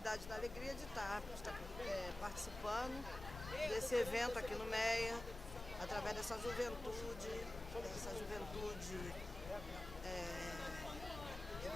Cidade da Alegria de estar participando desse evento aqui no MEA, através dessa juventude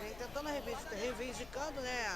vem tentando reivindicando, né,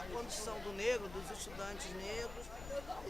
a condição do negro, dos estudantes negros,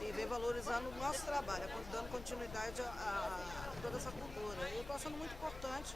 e vem valorizando o nosso trabalho, dando continuidade a toda essa cultura. Eu estou achando muito importante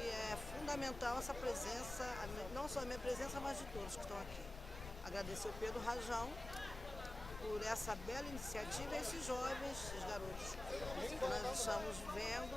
e é fundamental essa presença, não só a minha presença, mas de todos que estão aqui. Agradecer o Pedro Rajão por essa bela iniciativa e esses jovens, esses garotos que nós estamos vendo,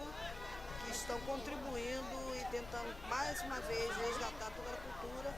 que estão contribuindo e tentando mais uma vez resgatar toda a cultura,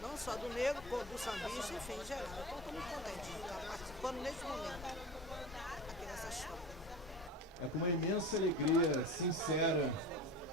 não só do negro, como do sambista, enfim, em geral. Então estou muito contente de estar participando neste momento aqui nessa história. É com uma imensa alegria sincera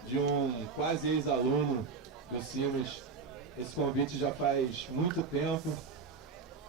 de um quase ex-aluno do CIMAS. Esse convite já faz muito tempo,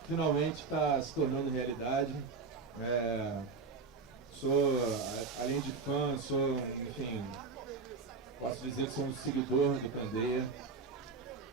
finalmente está se tornando realidade. Sou, além de fã, enfim, posso dizer que sou um seguidor do Candeia.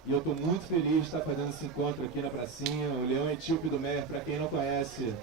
E eu estou muito feliz de estar fazendo esse encontro aqui na pracinha. O Leão Etíope do MEA, para quem não conhece,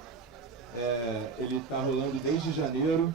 ele está rolando desde janeiro.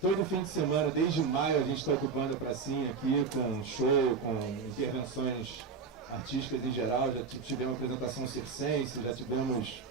Todo fim de semana, desde maio, a gente está ocupando a pracinha aqui com show, com intervenções artísticas em geral. Já tivemos apresentação circense, já tivemos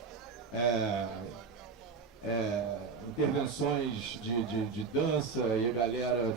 intervenções de dança e a galera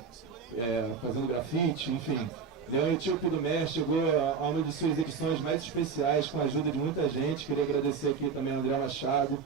fazendo grafite, enfim. Leão Etíope do MEA chegou a uma de suas edições mais especiais com a ajuda de muita gente. Queria agradecer aqui também ao André Machado,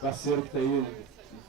parceiro que está aí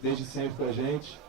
desde sempre com a gente.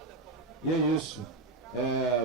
E é isso.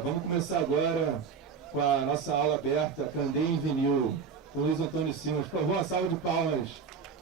Vamos começar agora com a nossa aula aberta, Candeia em Vinil, com o Luiz Antônio Simas. Por favor, uma salva de palmas,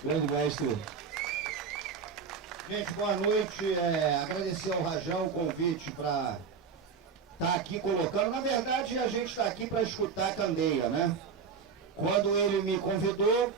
grande mestre. Gente, boa noite. Agradecer ao Rajão o convite para estar aqui colocando. Na verdade, a gente está aqui para escutar a Candeia, né? Quando ele me convidou,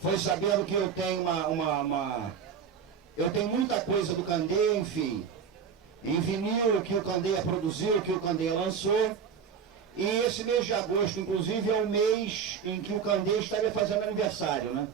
foi sabendo que eu tenho eu tenho muita coisa do Candeia, enfim, em vinil, que o Candeia produziu, que o Candeia lançou. E esse mês de agosto, inclusive, é o mês em que o Candeia estaria fazendo aniversário, né?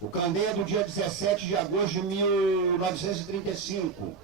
O Candeia é do dia 17 de agosto de 1935.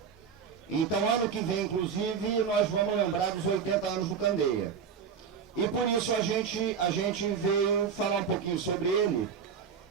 Então, ano que vem, inclusive, nós vamos lembrar dos 80 anos do Candeia. E por isso a gente veio falar um pouquinho sobre ele.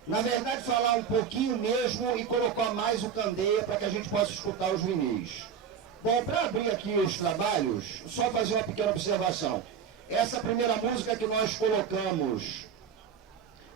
Na verdade, falar um pouquinho mesmo e colocar mais o Candeia para que a gente possa escutar os vinis. Bom, para abrir aqui os trabalhos, só fazer uma pequena observação. Essa primeira música que nós colocamos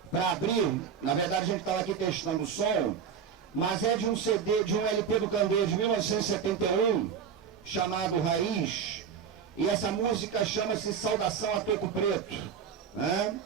para abrir, na verdade a gente estava aqui testando o som, mas é de um CD, de um LP do Candeia de 1971, chamado Raiz, e essa música chama-se Saudação a Toco Preto, né?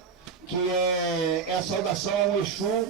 Que é a saudação ao Exu,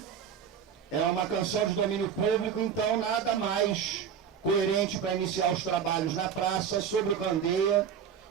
é uma canção de domínio público, então nada mais coerente para iniciar os trabalhos na praça sobre o Candeia,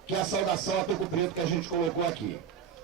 que é a saudação a Toco Preto que a gente colocou aqui,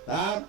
tá?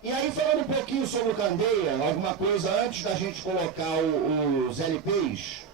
E aí, falando um pouquinho sobre o Candeia, alguma coisa antes da gente colocar os LPs,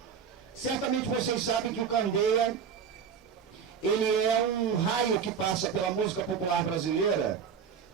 certamente vocês sabem que o Candeia, ele é um raio que passa pela música popular brasileira,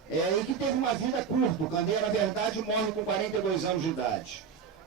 e que teve uma vida curta. O Candeia, na verdade, morre com 42 anos de idade.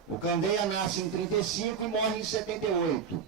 O Candeia nasce em 35 e morre em 78.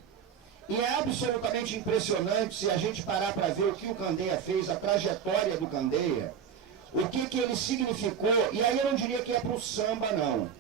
E é absolutamente impressionante se a gente parar para ver o que o Candeia fez, a trajetória do Candeia, o que ele significou. E aí eu não diria que é para o samba, não.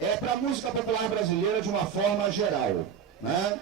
É para a música popular brasileira de uma forma geral, né?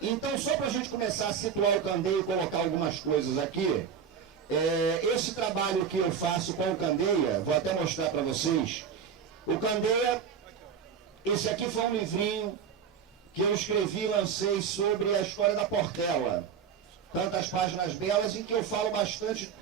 Então, só para a gente começar a situar o Candeia e colocar algumas coisas aqui, esse trabalho que eu faço com o Candeia, vou até mostrar para vocês. O Candeia, esse aqui foi um livrinho que eu escrevi e lancei sobre a história da Portela. Tantas páginas belas em que eu falo bastante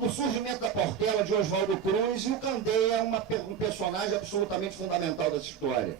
do surgimento da Portela, de Oswaldo Cruz, e o Candeia é um personagem absolutamente fundamental dessa história.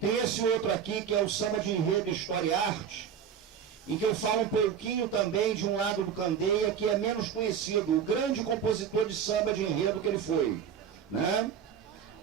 Tem esse outro aqui, que é o Samba de Enredo, História e Arte, em que eu falo um pouquinho também de um lado do Candeia que é menos conhecido, o grande compositor de samba de enredo que ele foi, né?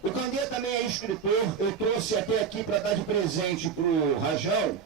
O Candeia também é escritor. Eu trouxe até aqui para dar de presente para o Rajão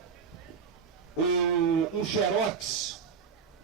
um xerox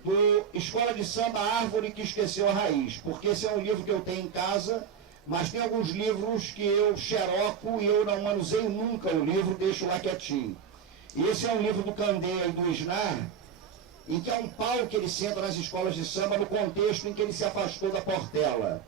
do Escola de Samba Árvore que Esqueceu a Raiz, porque esse é um livro que eu tenho em casa, mas tem alguns livros que eu xeroco e eu não manuseio nunca o livro, deixo lá quietinho. E esse é um livro do Candeia e do Snar, em que é um pau que ele senta nas escolas de samba no contexto em que ele se afastou da Portela.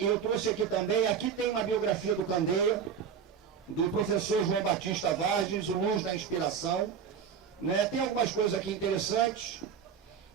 Eu trouxe aqui também, aqui tem uma biografia do Candeia, do professor João Batista Vargas, o Luz da Inspiração, né? Tem algumas coisas aqui interessantes,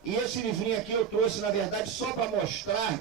e esse livrinho aqui eu trouxe, na verdade, só para mostrar,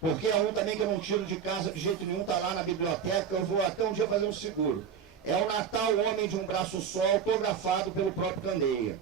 porque é um também que eu não tiro de casa de jeito nenhum, está lá na biblioteca, eu vou até um dia fazer um seguro. É o Natal, Homem de um Braço Só, autografado pelo próprio Candeia.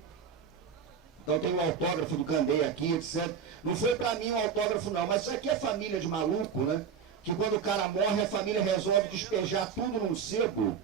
Então tem o autógrafo do Candeia aqui, etc. Não foi para mim um autógrafo não, mas isso aqui é família de maluco, né? Que quando o cara morre, a família resolve despejar tudo num sebo.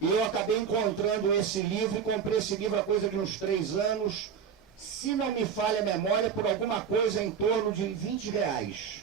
E eu acabei encontrando esse livro e comprei esse livro há coisa de uns 3 anos. Se não me falha a memória, por alguma coisa em torno de R$20,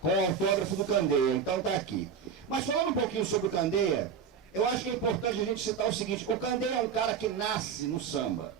com o autógrafo do Candeia. Então tá aqui. Mas falando um pouquinho sobre o Candeia, eu acho que é importante a gente citar o seguinte: o Candeia é um cara que nasce no samba.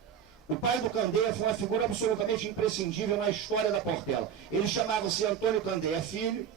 O pai do Candeia foi uma figura absolutamente imprescindível na história da Portela. Ele chamava-se Antônio Candeia Filho,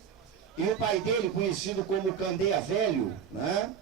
e o pai dele, conhecido como Candeia Velho, né?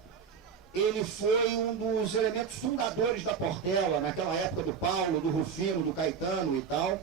Ele foi um dos elementos fundadores da Portela, naquela época do Paulo, do Rufino, do Caetano e tal.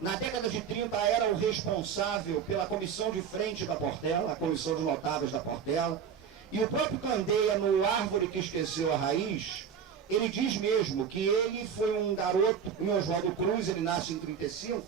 Na década de 30 era o responsável pela comissão de frente da Portela, a comissão de notáveis da Portela. E o próprio Candeia, no Árvore que Esqueceu a Raiz, ele diz mesmo que ele foi um garoto em Oswaldo Cruz, ele nasce em 35,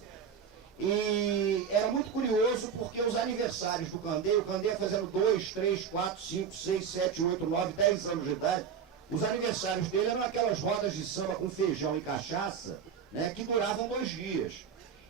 e era muito curioso porque os aniversários do Candeia, o Candeia fazendo 2, 3, 4, 5, 6, 7, 8, 9, 10 anos de idade, os aniversários dele eram aquelas rodas de samba com feijão e cachaça, né, que duravam 2 dias.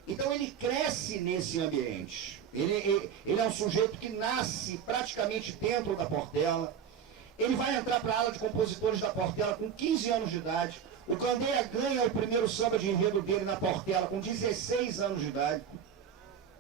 Então ele cresce nesse ambiente. Ele é um sujeito que nasce praticamente dentro da Portela. Ele vai entrar para a ala de compositores da Portela com 15 anos de idade. O Candeia ganha o primeiro samba de enredo dele na Portela com 16 anos de idade.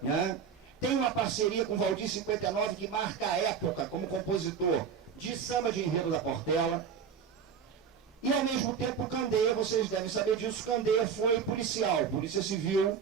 Né? Tem uma parceria com o Valdir 59 que marca a época como compositor de samba de enredo da Portela. E ao mesmo tempo o Candeia, vocês devem saber disso, o Candeia foi policial, polícia civil,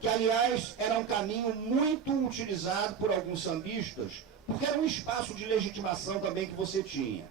que aliás era um caminho muito utilizado por alguns sambistas, porque era um espaço de legitimação também que você tinha.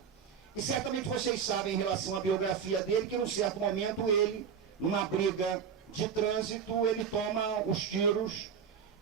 E certamente vocês sabem em relação à biografia dele, que num certo momento ele, numa briga de trânsito, ele toma os tiros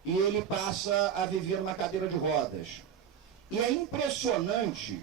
e ele passa a viver numa cadeira de rodas. E é impressionante,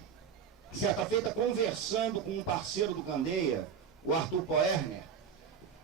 certa feita conversando com um parceiro do Candeia, o Arthur Poerner,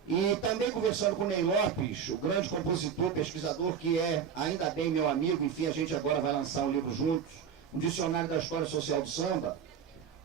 e também conversando com o Ney Lopes, o grande compositor, pesquisador, que é, ainda bem, meu amigo, enfim, a gente agora vai lançar um livro juntos, um dicionário da história social do samba.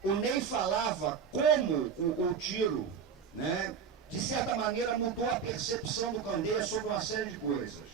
O Ney falava como o tiro, né, de certa maneira, mudou a percepção do Candeia sobre uma série de coisas.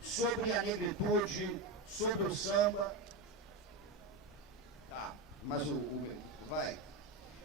Sobre a negritude, sobre o samba. Tá, mas vai.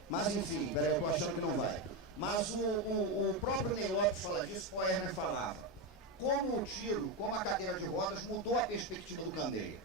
Mas enfim, peraí, eu tô achando que não vai. Mas o próprio Ney Lopes fala disso, o Poerner falava. Como o tiro, como a cadeira de rodas, mudou a perspectiva do Candeia.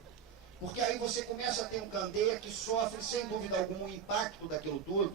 Porque aí você começa a ter um Candeia que sofre, sem dúvida alguma, o impacto daquilo tudo,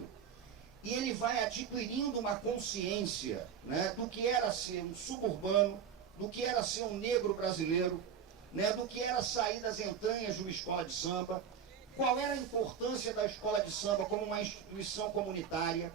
e ele vai adquirindo uma consciência, né, do que era ser um suburbano, do que era ser um negro brasileiro, né, do que era sair das entranhas de uma escola de samba, qual era a importância da escola de samba como uma instituição comunitária.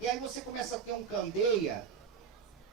E aí você começa a ter um Candeia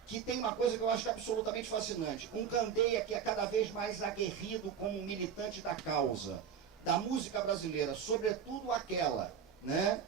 que tem uma coisa que eu acho absolutamente fascinante. Um Candeia que é cada vez mais aguerrido como um militante da causa, da música brasileira, sobretudo aquela, né,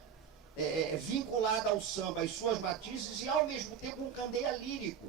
vinculada ao samba, às suas matizes, e ao mesmo tempo um Candeia lírico.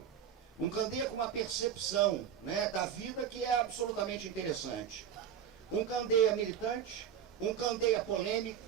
Um Candeia com uma percepção, né, da vida que é absolutamente interessante. Um Candeia militante, um Candeia polêmico,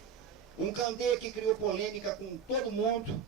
um Candeia que criou polêmica com todo mundo,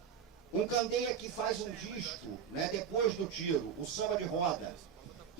um Candeia que faz um disco, né, depois do tiro, o Samba de Roda,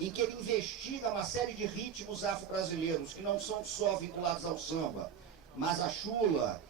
em que ele investiga uma série de ritmos afro-brasileiros que não são só vinculados ao samba, mas a chula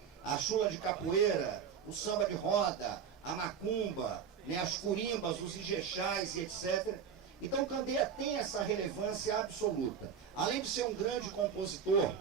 de capoeira, o samba de roda, a macumba, né, as curimbas, os ijexás e etc. Então o Candeia tem essa relevância absoluta. Além de ser um grande compositor,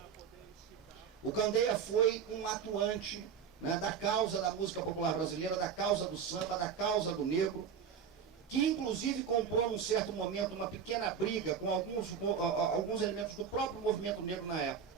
o Candeia foi um atuante, né, da causa da música popular brasileira, da causa do samba, da causa do negro. que inclusive comprou num certo momento uma pequena briga com alguns elementos do próprio movimento negro na época,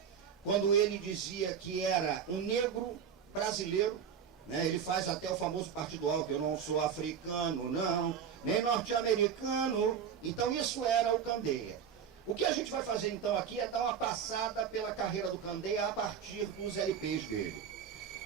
quando ele dizia que era um negro brasileiro, né? Ele faz até o famoso partido alto, eu não sou africano, não, nem norte-americano. Então isso era o Candeia. O que a gente vai fazer então aqui é dar uma passada pela carreira do Candeia a partir dos LPs dele.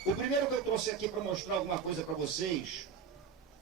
O primeiro que eu trouxe aqui para mostrar alguma coisa para vocês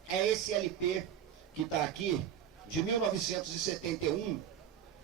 é esse LP que está aqui, de 1971,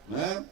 né?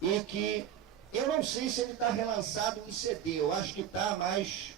E que eu não sei se ele está relançado em CD, eu acho que está, mas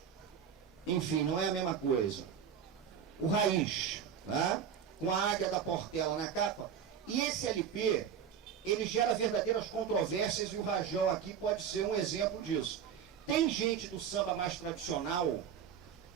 enfim, não é a mesma coisa. O Raiz, né? Com a Águia da Portela na capa. E esse LP, ele gera verdadeiras controvérsias e o Rajão aqui pode ser um exemplo disso. Tem gente do samba mais tradicional,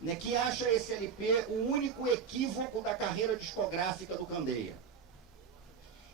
né, que acha esse LP o único equívoco da carreira discográfica do Candeia.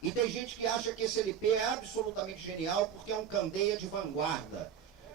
E tem gente que acha que esse LP é absolutamente genial porque é um Candeia de vanguarda.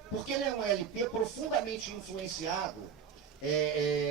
Porque ele é um LP profundamente influenciado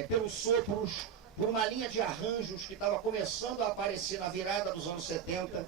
pelos sopros, por uma linha de arranjos que estava começando a aparecer na virada dos anos 70.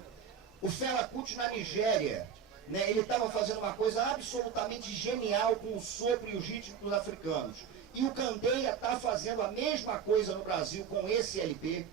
O Fela Kuti na Nigéria, né, ele estava fazendo uma coisa absolutamente genial com o sopro e os ritmos africanos. E o Candeia está fazendo a mesma coisa no Brasil com esse LP,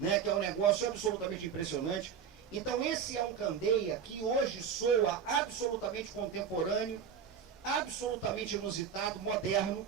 né, que é um negócio absolutamente impressionante. Então esse é um Candeia que hoje soa absolutamente contemporâneo, absolutamente inusitado, moderno.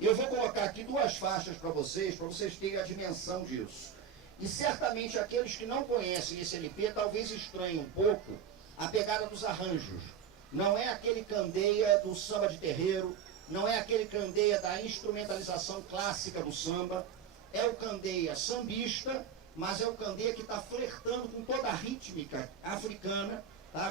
Eu vou colocar aqui duas faixas para vocês terem a dimensão disso. E certamente aqueles que não conhecem esse LP talvez estranhem um pouco a pegada dos arranjos. Não é aquele Candeia do samba de terreiro, não é aquele Candeia da instrumentalização clássica do samba, é o Candeia sambista, mas é o Candeia que está flertando com toda a rítmica africana, tá?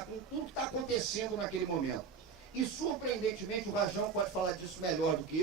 Com tudo que está acontecendo naquele momento. E surpreendentemente, o Rajão pode falar disso melhor do que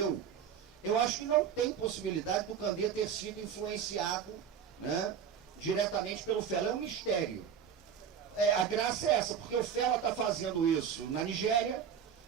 eu acho que não tem possibilidade do Candeia ter sido influenciado, né, diretamente pelo Fela. É um mistério. A graça é essa, porque o Fela está fazendo isso na Nigéria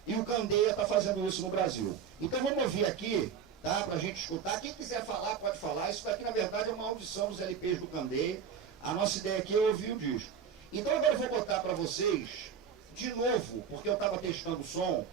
e o Candeia está fazendo isso no Brasil. Então vamos ouvir aqui, tá, para a gente escutar. Quem quiser falar, pode falar. Isso daqui, na verdade, é uma audição dos LPs do Candeia. A nossa ideia aqui é ouvir o disco. Então agora eu vou botar para vocês, de novo, porque eu estava testando o som,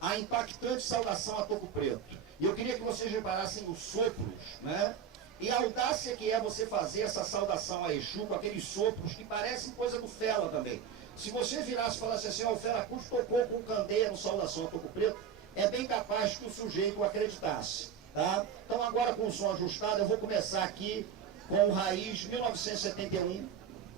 a impactante saudação a Toco Preto. E eu queria que vocês reparassem os sopros, né? E a audácia que é você fazer essa saudação a Exu com aqueles sopros que parecem coisa do Fela também. Se você virasse e falasse assim, ó, o Fela Kuti tocou com o Candeia no Saudação a Toco Preto, é bem capaz que o sujeito acreditasse, tá? Então agora com o som ajustado, eu vou começar aqui com o Raiz 1971,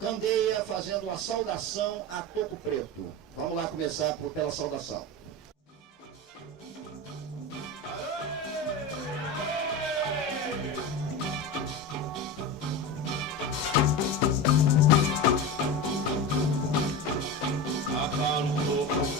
Candeia fazendo a saudação a Toco Preto. Vamos lá começar pela saudação.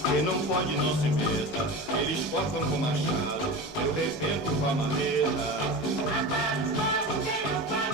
Quem não pode não se meta, eles cortam com machado, eu rebento com a marreta.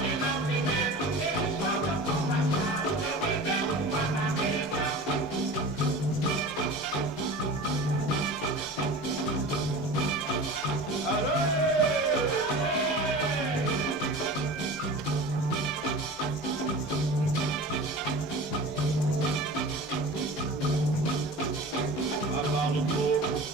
Quem não pode não se meta, eles cortam com machado, eu rebento com a marreta.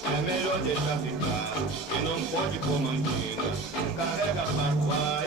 É melhor deixar ficar, quem não pode pôr mandinga, não carrega patuá.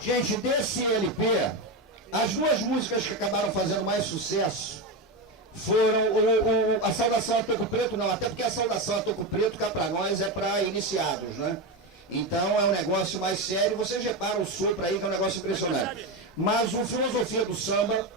Gente, desse LP, as duas músicas que acabaram fazendo mais sucesso foram a Saudação a Toco Preto, não, até porque a Saudação a Toco Preto, cá pra nós, é para iniciados, né? Então é um negócio mais sério, vocês reparam o sopro aí, que é um negócio impressionante. Mas o Filosofia do Samba,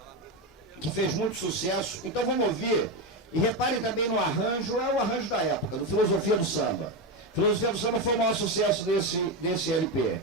que fez muito sucesso, então vamos ouvir, e reparem também no arranjo, é o arranjo da época, do Filosofia do Samba. Filosofia do Samba foi o maior sucesso desse LP.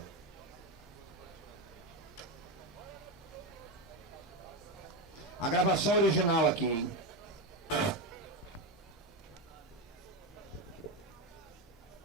A gravação original aqui, hein?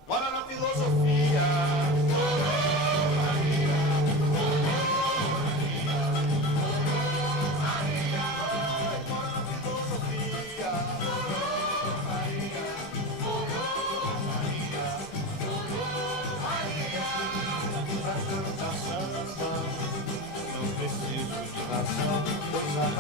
Bora na filosofia.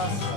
coração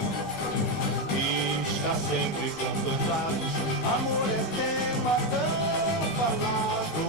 e está sempre com dois lados. Amor é tema tão falado,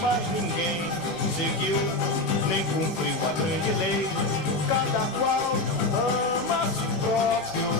mas ninguém seguiu, nem cumpriu a grande lei. Cada qual ama a si próprio.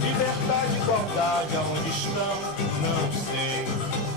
Liberdade e igualdade aonde estão, não sei.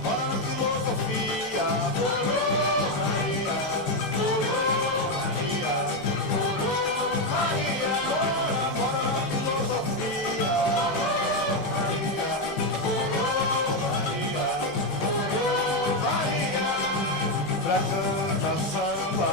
Ora na filosofia, Maria, Maria, Maria, ora na filosofia, Maria, Maria, Maria, pra cantar samba,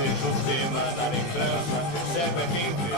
veja o tema da lembrança, serve a quem vê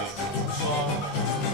só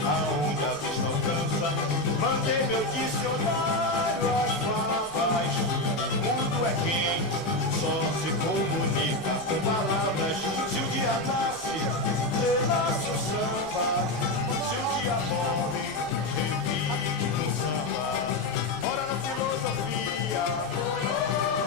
aonde a vista alcança. Mandei meu dicionário às palavras. Mundo é quem só se comunica com palavras. Se o dia nasce, renasce o samba. Se o dia morre, revive o samba. Ora na filosofia,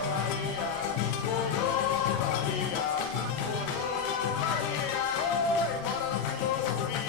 Maria, Maria, Maria, ora na filosofia.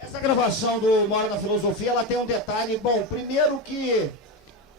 Essa gravação do Mora na Filosofia, ela tem um detalhe. Bom, primeiro que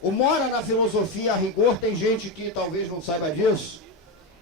o Mora na Filosofia, a rigor, tem gente que talvez não saiba disso,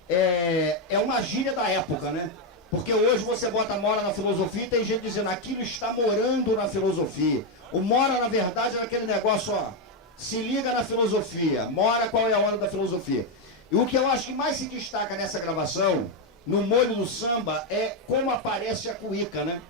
é uma gíria da época, né? Porque hoje você bota Mora na Filosofia e tem gente dizendo aquilo está morando na filosofia. O Mora, na verdade, é aquele negócio, ó, se liga na filosofia, mora qual é a hora da filosofia. E o que eu acho que mais se destaca nessa gravação, no molho do samba, é como aparece a cuíca, né?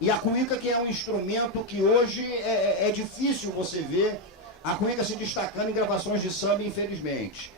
E a cuíca, que é um instrumento que hoje é difícil você ver a cuíca se destacando em gravações de samba, infelizmente.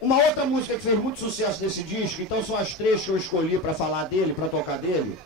Uma outra música que fez muito sucesso desse disco, então são as três que eu escolhi para falar dele, para tocar dele,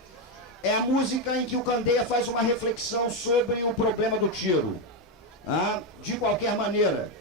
é a música em que o Candeia faz uma reflexão sobre o problema do tiro. De qualquer maneira,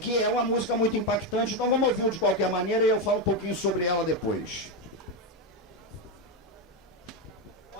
que é uma música muito impactante, então vamos ouvir de qualquer maneira e eu falo um pouquinho sobre ela depois.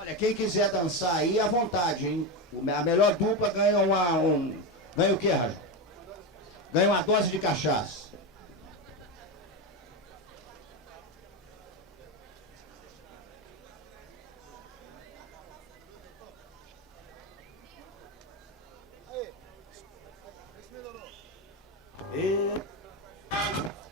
Olha, quem quiser dançar aí, à vontade, hein? A melhor dupla ganha ganha o quê, Rajo? Ganha uma dose de cachaça.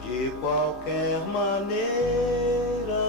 De qualquer maneira,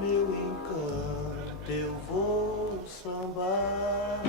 meu encanto, eu vou sambar.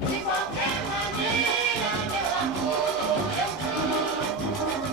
De qualquer maneira, meu amor, eu canto.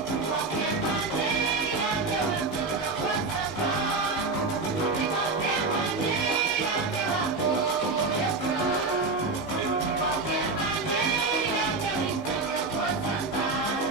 De qualquer maneira, meu encanto, eu vou sambar. De qualquer maneira, meu amor, eu canto. De qualquer maneira, meu encanto, eu vou sambar.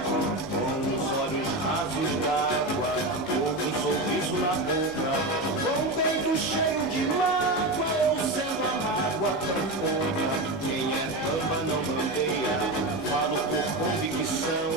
Com os olhos rasos d'água, ou com um sorriso na boca, com um peito cheio de mágoa, ou sendo a mágoa profunda. Quem é bamba não bandeia, falo por convicção.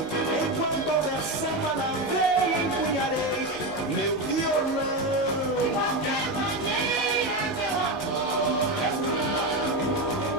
Enquanto houver samba na veia, empunharei meu violão. De qualquer maneira, meu amor, eu canto.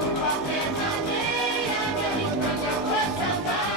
De qualquer maneira, meu encanto, eu vou sambar.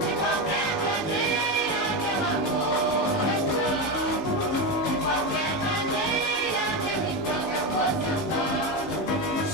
De qualquer maneira, meu amor, eu canto. De qualquer maneira, meu encanto, eu vou sambar.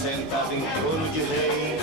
Sentado em trono de rei,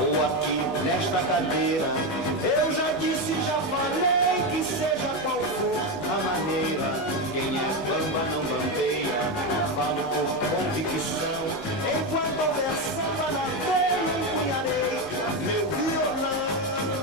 ou aqui nesta cadeira, eu já disse, já falei, que seja qual for a maneira. Quem é bamba não bambeia, falo por convicção. Enquanto houver samba na veia, empunharei meu violão.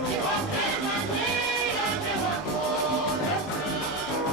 De qualquer maneira, meu amor, eu canto.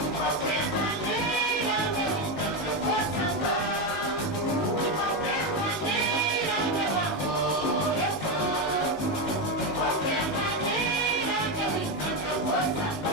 De qualquer maneira, meu encanto, eu vou sambar. De qualquer maneira, meu amor, eu canto. De qualquer maneira, meu encanto, eu vou sambar.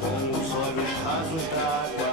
Com os olhos rasos d'água,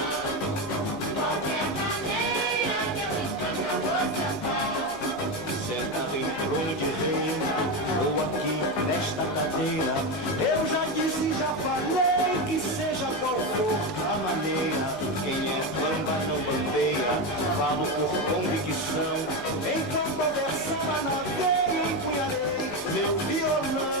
falo por convicção. Enquanto houver samba na veia, empunharei meu violão.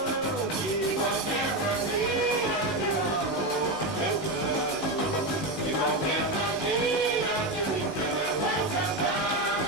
De qualquer maneira de amor eu canto, de qualquer maneira de me canto eu cantar,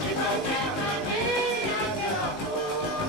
de qualquer maneira de amor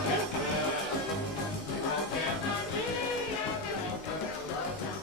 eu canto, de qualquer maneira de me canto eu cantar.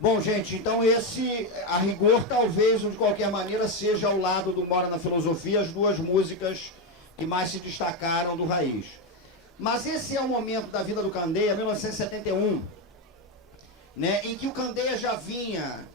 Bom, gente, então esse, a rigor, talvez, de qualquer maneira, seja ao lado do Mora na Filosofia, as duas músicas que mais se destacaram do Raiz. Mas esse é o momento da vida do Candeia, 1971, né, em que o Candeia já vinha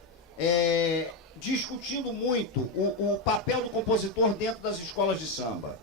discutindo muito o papel do compositor dentro das escolas de samba.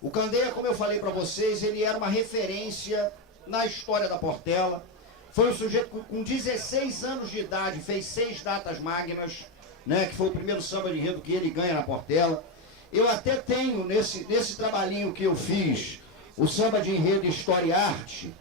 O Candeia, como eu falei para vocês, ele era uma referência na história da Portela. Foi um sujeito que com 16 anos de idade fez 6 datas magnas, né, que foi o primeiro samba de enredo que ele ganha na Portela. Eu até tenho, nesse trabalhinho que eu fiz, o samba de enredo História e Arte,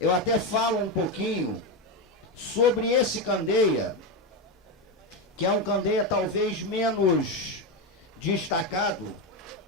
eu até falo um pouquinho sobre esse Candeia, que é um Candeia talvez menos destacado,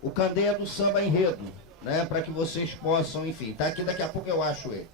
o Candeia do samba enredo, né, para que vocês possam, enfim, tá aqui, daqui a pouco eu acho ele.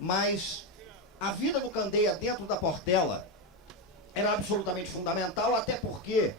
Mas a vida do Candeia dentro da Portela era absolutamente fundamental, até porque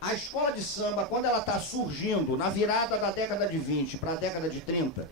a escola de samba, quando ela está surgindo na virada da década de 20 para a década de 30,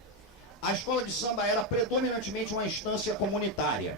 a escola de samba era predominantemente uma instância comunitária.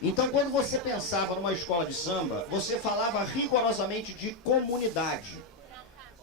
Então, quando você pensava numa escola de samba, você falava rigorosamente de comunidade.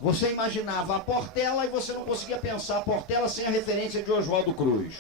Você imaginava a Portela e você não conseguia pensar a Portela sem a referência de Oswaldo Cruz.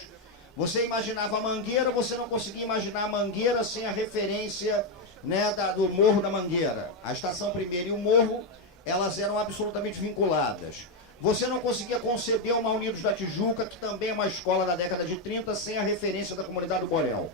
Você imaginava a Mangueira, você não conseguia imaginar a Mangueira sem a referência, né, do Morro da Mangueira. A Estação Primeira e o Morro, elas eram absolutamente vinculadas. Você não conseguia conceber uma Unidos da Tijuca, que também é uma escola da década de 30, sem a referência da comunidade do Borel.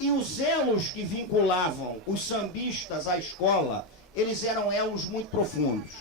E os elos que vinculavam os sambistas à escola, eles eram elos muito profundos.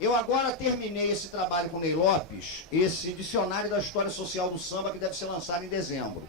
Eu agora terminei esse trabalho com o Ney Lopes, esse dicionário da história social do samba, que deve ser lançado em dezembro.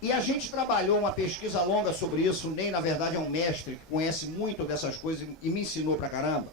E a gente trabalhou uma pesquisa longa sobre isso. O Ney, na verdade, é um mestre que conhece muito dessas coisas e me ensinou pra caramba.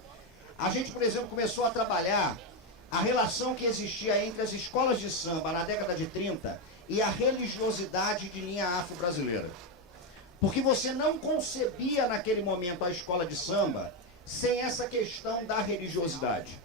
A gente, por exemplo, começou a trabalhar a relação que existia entre as escolas de samba na década de 30 e a religiosidade de linha afro-brasileira. Porque você não concebia naquele momento a escola de samba sem essa questão da religiosidade.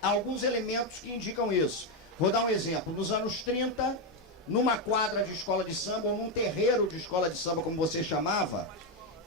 Há alguns elementos que indicam isso. Vou dar um exemplo. Nos anos 30, numa quadra de escola de samba, ou num terreiro de escola de samba, como você chamava,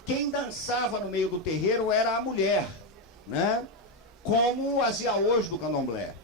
quem dançava no meio do terreiro era a mulher, né? Como as iaôs do candomblé.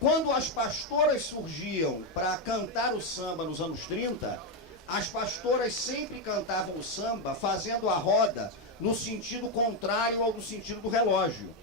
Quando as pastoras surgiam para cantar o samba nos anos 30, as pastoras sempre cantavam o samba fazendo a roda no sentido contrário ao do sentido do relógio.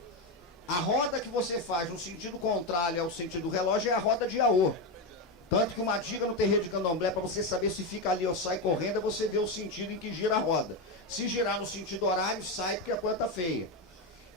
A roda que você faz no sentido contrário ao sentido do relógio é a roda de iaô. Tanto que uma dica no terreiro de candomblé, para você saber se fica ali ou sai correndo, é você ver o sentido em que gira a roda. Se girar no sentido horário, sai porque a coisa está feia.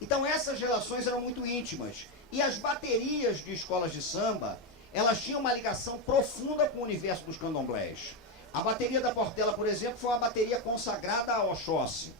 Então essas relações eram muito íntimas. E as baterias de escolas de samba, elas tinham uma ligação profunda com o universo dos candomblés. A bateria da Portela, por exemplo, foi uma bateria consagrada a Oxóssi.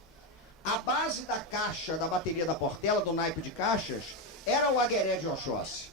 A base da caixa da bateria da Portela, do naipe de caixas, era o agueré de Oxóssi.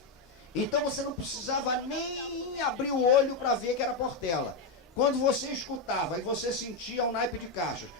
Então você não precisava nem abrir o olho para ver que era Portela. Quando você escutava e você sentia o naipe de caixas,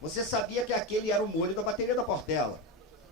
você sabia que aquele era o molho da bateria da Portela,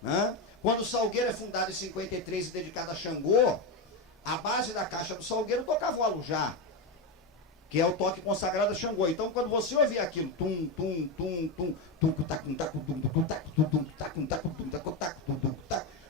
né? Quando o Salgueiro é fundado em 53 e dedicado a Xangô, a base da caixa do Salgueiro tocava o alujá, que é o toque consagrado a Xangô. Então, quando você ouvia aquilo,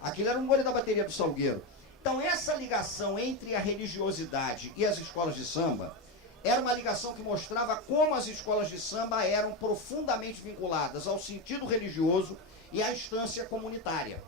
aquilo era um molho da bateria do Salgueiro. Então, essa ligação entre a religiosidade e as escolas de samba era uma ligação que mostrava como as escolas de samba eram profundamente vinculadas ao sentido religioso e à instância comunitária.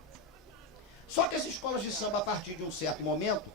Só que as escolas de samba, a partir de um certo momento,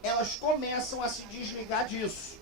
elas começam a se desligar disso.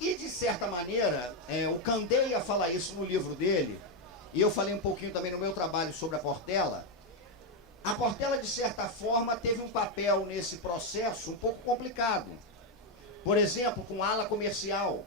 E, de certa maneira, o Candeia fala isso no livro dele, e eu falei um pouquinho também no meu trabalho sobre a Portela, A Portela, de certa forma, teve um papel nesse processo um pouco complicado. Por exemplo, com ala comercial.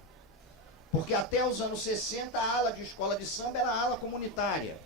Porque até os anos 60, a ala de escola de samba era a ala comunitária.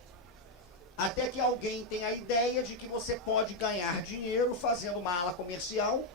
Até que alguém tem a ideia de que você pode ganhar dinheiro fazendo uma ala comercial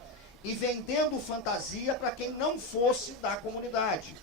e vendendo fantasia para quem não fosse da comunidade.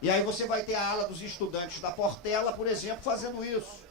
E aí você vai ter a ala dos estudantes da Portela, por exemplo, fazendo isso.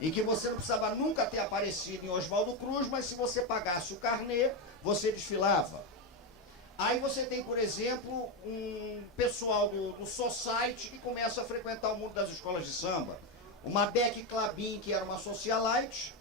Em que você não precisava nunca ter aparecido em Oswaldo Cruz, mas se você pagasse o carnê, você desfilava. Aí você tem, por exemplo, um pessoal do Society que começa a frequentar o mundo das escolas de samba. Uma Beck Clabin, que era uma socialite,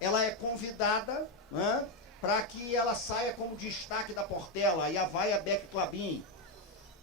ela é convidada, né, para que ela saia como destaque da Portela, e vai a Beck Clabin.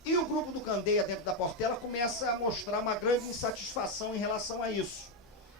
E o grupo do Candeia dentro da Portela começa a mostrar uma grande insatisfação em relação a isso.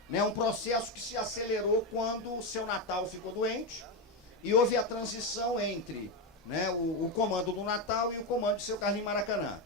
Né, um processo que se acelerou quando o Seu Natal ficou doente e houve a transição entre, né, o comando do Natal e o comando de Seu Carlinhos Maracanã.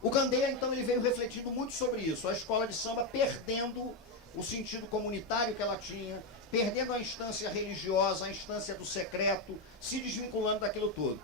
O Candeia, então, ele veio refletindo muito sobre isso. A escola de samba perdendo o sentido comunitário que ela tinha, perdendo a instância religiosa, a instância do secreto, se desvinculando daquilo tudo.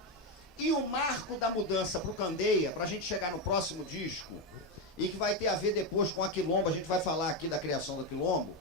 E o marco da mudança para o Candeia, para a gente chegar no próximo disco, e que vai ter a ver depois com a Quilombo, a gente vai falar aqui da criação da Quilombo,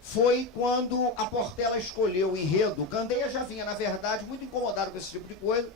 foi quando a Portela escolheu o enredo. O Candeia já vinha, na verdade, muito incomodado com esse tipo de coisa,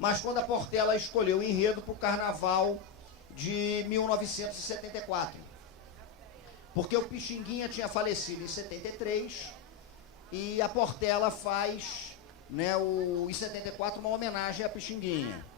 mas quando a Portela escolheu o enredo para o Carnaval de 1974. Porque o Pixinguinha tinha falecido em 73 e a Portela faz, né, em 74 uma homenagem a Pixinguinha.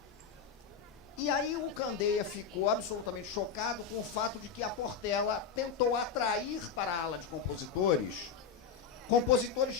E aí o Candeia ficou absolutamente chocado com o fato de que a Portela tentou atrair para a ala de compositores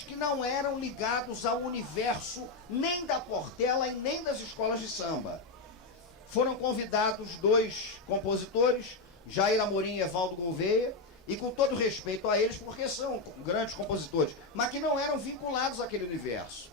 que não eram ligados ao universo nem da Portela e nem das escolas de samba. Foram convidados 2 compositores, Jair Amorim e Evaldo Gouveia, e com todo respeito a eles, porque são grandes compositores, mas que não eram vinculados àquele universo.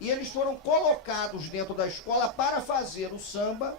E eles foram colocados dentro da escola para fazer o samba,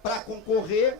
para concorrer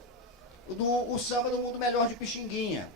o samba do Mundo Melhor de Pixinguinha.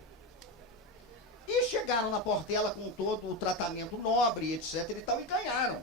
E chegaram na Portela com todo o tratamento nobre, etc. e tal, e ganharam.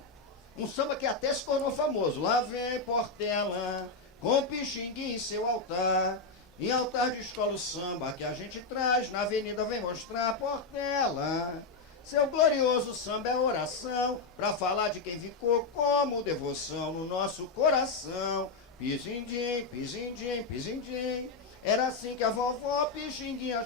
Um samba que até se tornou famoso. Lá vem Portela, com Pixinguinha em seu altar, em altar de escola o samba que a gente traz, na avenida vem mostrar a Portela. Seu glorioso samba é oração, pra falar de quem ficou como devoção no nosso coração. Pisindim, pisindim, pisindim, era assim que a vovó Pixinguinha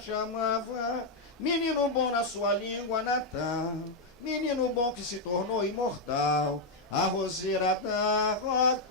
chamava. Menino bom na sua língua natal, menino bom que se tornou imortal, a roseira da rosa.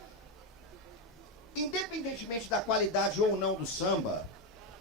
Independentemente da qualidade ou não do samba,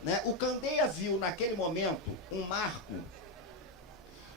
né, o Candeia viu naquele momento um marco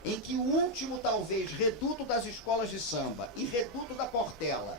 em que o último, talvez, reduto das escolas de samba e reduto da Portela,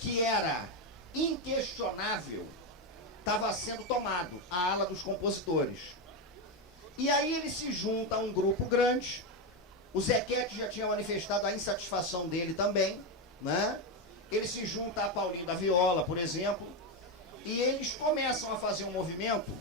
que era inquestionável, estava sendo tomado, a ala dos compositores. E aí ele se junta a um grupo grande. O Zequete já tinha manifestado a insatisfação dele também, né? Ele se junta a Paulinho da Viola, por exemplo, e eles começam a fazer um movimento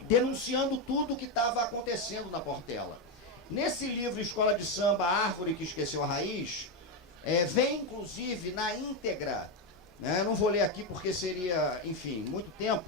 denunciando tudo o que estava acontecendo na Portela. Nesse livro Escola de Samba, A Árvore que Esqueceu a Raiz, vem inclusive na íntegra, né? Eu não vou ler aqui porque seria, enfim, muito tempo,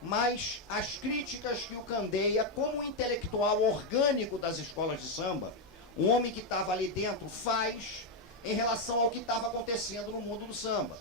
mas as críticas que o Candeia, como intelectual orgânico das escolas de samba, um homem que estava ali dentro, faz em relação ao que estava acontecendo no mundo do samba.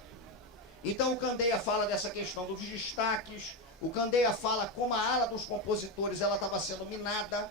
Então o Candeia fala dessa questão dos destaques, o Candeia fala como a ala dos compositores ela estava sendo minada,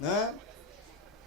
né?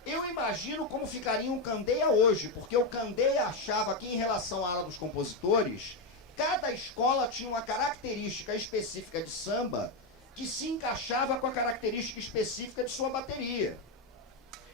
Eu imagino como ficaria um Candeia hoje, porque o Candeia achava que em relação à ala dos compositores, cada escola tinha uma característica específica de samba que se encaixava com a característica específica de sua bateria.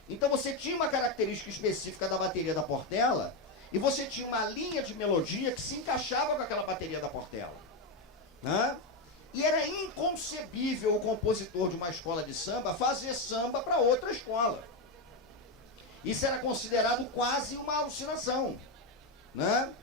Então você tinha uma característica específica da bateria da Portela e você tinha uma linha de melodia que se encaixava com aquela bateria da Portela, né? E era inconcebível o compositor de uma escola de samba fazer samba para outra escola. Isso era considerado quase uma alucinação, né?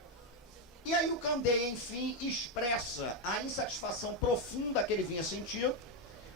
E aí o Candeia, enfim, expressa a insatisfação profunda que ele vinha sentindo,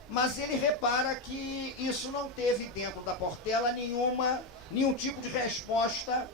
mas ele repara que isso não teve dentro da Portela nenhum tipo de resposta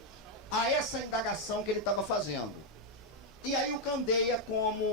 a essa indagação que ele estava fazendo. E aí o Candeia, como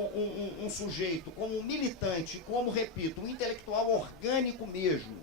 um sujeito, como um militante, como, repito, um intelectual orgânico mesmo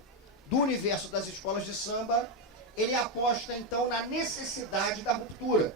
do universo das escolas de samba, ele aposta então na necessidade da ruptura.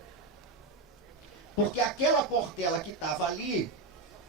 Porque aquela Portela que estava ali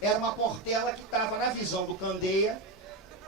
era uma Portela que estava, na visão do Candeia,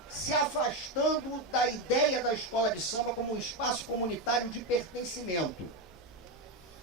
se afastando da ideia da escola de samba como um espaço comunitário de pertencimento.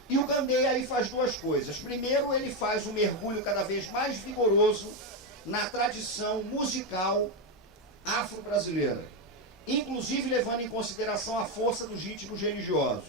E o Candeia aí faz duas coisas. Primeiro, ele faz um mergulho cada vez mais vigoroso na tradição musical afro-brasileira, inclusive levando em consideração a força dos ritmos religiosos.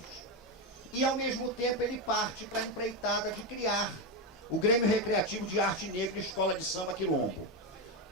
E, ao mesmo tempo, ele parte para a empreitada de criar o Grêmio Recreativo de Arte Negra e Escola de Samba Quilombo.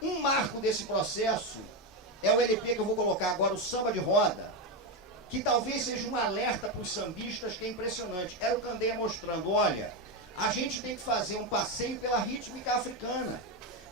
Um marco desse processo é o LP que eu vou colocar agora, o Samba de Roda, que talvez seja um alerta para os sambistas que é impressionante. Era o Candeia mostrando, olha, a gente tem que fazer um passeio pela rítmica africana.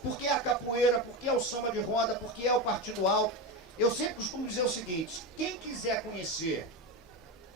Por que a capoeira, por que é o samba de roda, por que é o partido alto? Eu sempre costumo dizer o seguinte, quem quiser conhecer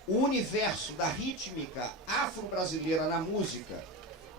o universo da rítmica afro-brasileira na música,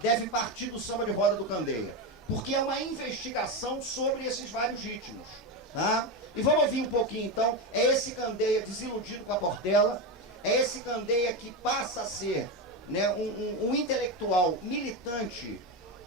deve partir do samba de roda do Candeia, porque é uma investigação sobre esses vários ritmos, tá? E vamos ouvir um pouquinho então. É esse Candeia desiludido com a Portela, é esse Candeia que passa a ser, né, um intelectual militante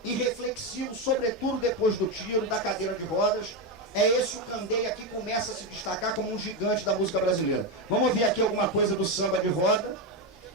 e reflexivo, sobretudo depois do tiro, da cadeira de rodas. É esse o Candeia que começa a se destacar como um gigante da música brasileira. Vamos ouvir aqui alguma coisa do Samba de Roda.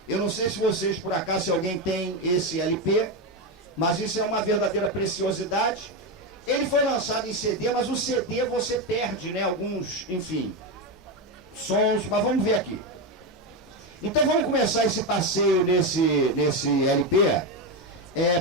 Eu não sei se vocês, por acaso, se alguém tem esse LP, mas isso é uma verdadeira preciosidade. Ele foi lançado em CD, mas o CD você perde, né, alguns, enfim, sons, mas vamos ver aqui. Então vamos começar esse passeio nesse LP,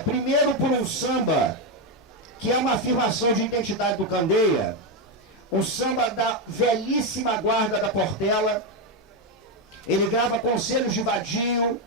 primeiro por um samba, que é uma afirmação de identidade do Candeia, um samba da velhíssima guarda da Portela. Ele grava Conselhos de Vadio,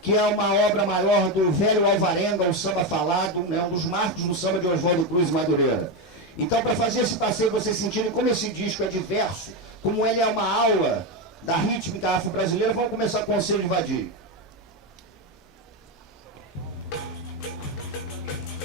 que é uma obra maior do velho Alvarenga, o samba falado, né, um dos marcos do samba de Oswaldo Cruz e Madureira. Então, para fazer esse passeio, vocês sentirem como esse disco é diverso, como ele é uma aula da rítmica afro-brasileira, vamos começar com o Conselho de Vadio.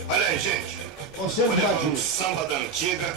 Olha aí, gente. Conselho de Vadio. Um samba da antiga,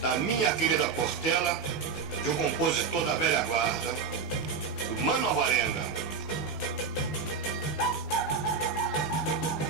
da minha querida Portela, de um compositor da velha guarda, do Mano Alvarenga.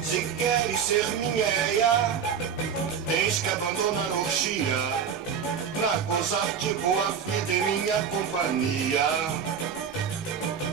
Se queres ser minha, tens que abandonar a orgia pra gozar de boa vida em minha companhia.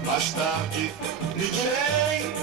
Mais tarde lhe direi,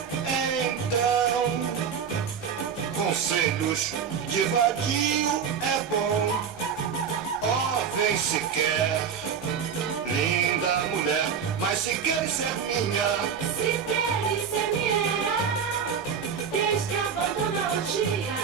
então, conselhos de vadio é bom. Oh, vem se quer, linda mulher, mas se queres ser minha, se queres ser minha, tens que abandonar o dia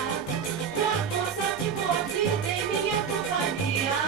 pra gozar de boa vida em minha companhia.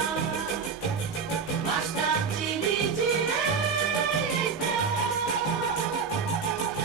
Mais tarde lhe direi, então,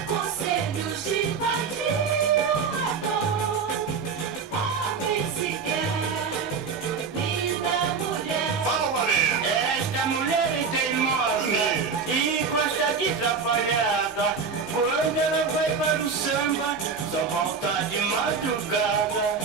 conselhos de vadio é bom. Homem se quer, linda mulher. fala, Valendo. Esta mulher é teimosa e gosta de atrapalhada. Quando ela vai para o samba, só volta de madrugada.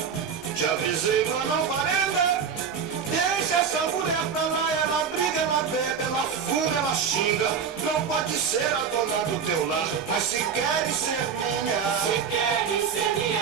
Te avisei, Mano Alvarenga, deixa essa mulher pra lá, ela briga, ela bebe, ela fuma, ela xinga. Não pode ser a dona do teu lar, mas se queres ser minha, Se queres ser minha,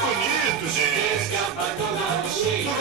bonito, tens gente. que abandonar o dia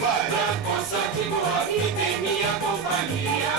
Vai. pra gozar de boa vida em minha companhia.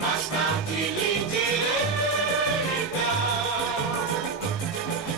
Mais tarde lhe direi, então,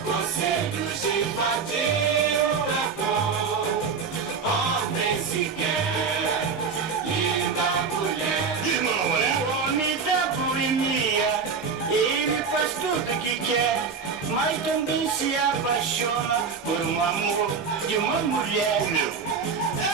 conselhos de vadio é bom. Homem se quer, linda mulher. E Mano Alvarenga, O homem da boemia, ele faz tudo que quer, mas também se apaixona por um amor de uma mulher. comigo.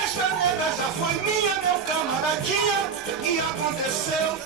Esta nega já foi minha, meu camaradinha, e aconteceu.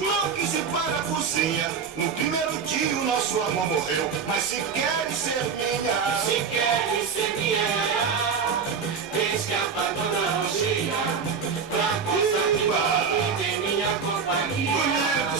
Não quis ir para a cozinha, no primeiro dia o nosso amor morreu. Mas se queres ser minha, Se queres ser minha, tens que abandonar o dia pra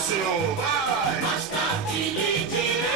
senhor, vai! Mais tarde lhe direi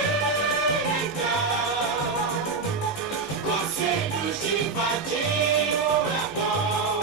então, conselhos de vadio é bom.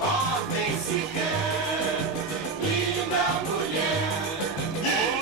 Ordem se quer, linda mulher.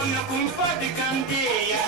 Ô, meu compadre Candeia,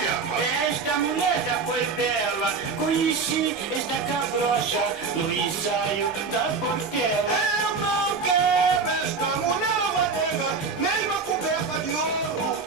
esta mulher já foi bela. Conheci esta cabrocha no ensaio da Portela. Eu não quero esta mulher, uma nega, mesmo a coberta de ouro.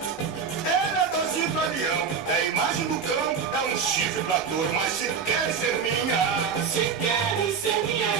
Ela é doce pra leão, é a imagem do cão, é um chifre pra touro, mas se quer ser minha, Se queres ser minha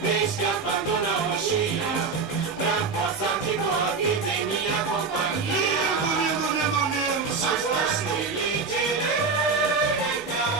vem escapando na roxinha, pra poça de boa que tem minha companhia. lindo, lindo, lindo, lindo, Mais seu tarde doce. lhe direi então,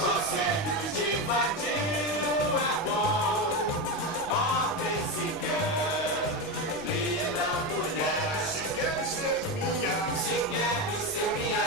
conselhos de vadio é bom. Ordem se quer, linda mulher. Se quer ser minha, Se queres ser minha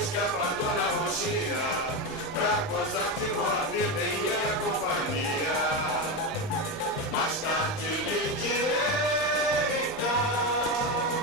escapando na roxinha, pra gozar de boa vida em minha companhia. Mais tarde lhe direi então,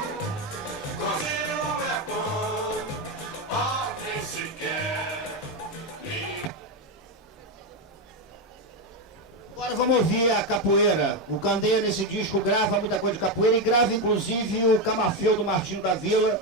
conselho é bom, ordem se quer. Agora vamos ouvir a capoeira. O Candeia nesse disco grava muita coisa de capoeira e grava inclusive o Camafeu do Martinho da Vila,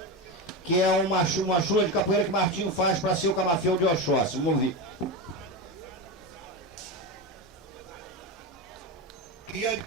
que é uma chula de capoeira que Martinho faz para ser o Camafeu de Oxóssi. Vamos ouvir. e a...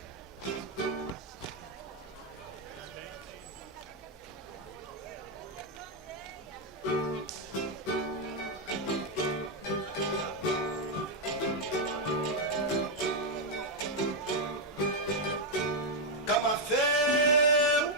Camafeu,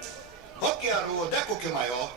roqueiro, deco que maior.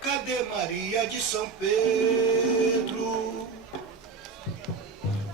Cadê Maria de São Pedro?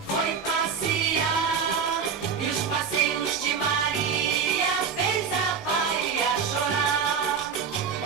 Foi passear e os passeios de Maria fez a Bahia chorar.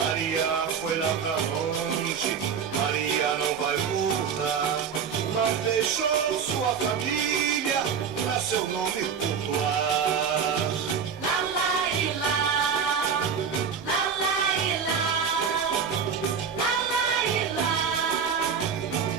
Maria foi lá pra longe, Maria não vai voltar. Mas deixou sua família pra seu nome cultuar. Lá, lá, e lá, lá, lá, e lá, lá, lá, e lá,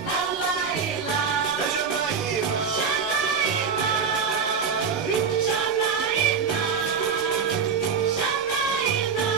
lá, lá, e lá. É Janaína, Janaína, Janaína, Janaína,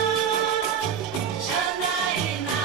Janaína.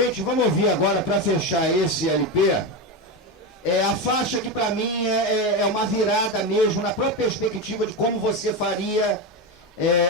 Gente, vamos ouvir agora, para fechar esse LP, a faixa que para mim é uma virada mesmo, na própria perspectiva de como você faria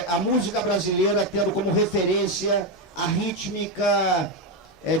a música brasileira tendo como referência a rítmica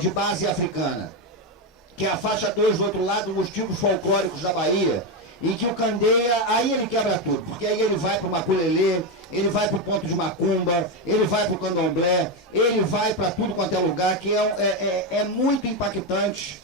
de base africana, que é a faixa 2 do outro lado, nos tipos folclóricos da Bahia, em que o Candeia, aí ele quebra tudo, porque aí ele vai para o maculelê, ele vai para o ponto de macumba, ele vai para o candomblé, ele vai para tudo quanto é lugar, que é muito impactante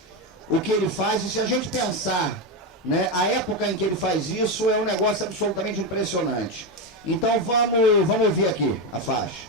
o que ele faz. E se a gente pensar, né, a época em que ele faz isso, é um negócio absolutamente impressionante. Então vamos ouvir aqui a faixa.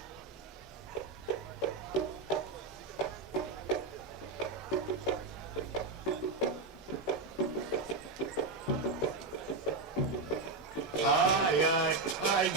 Ai, ai, ai,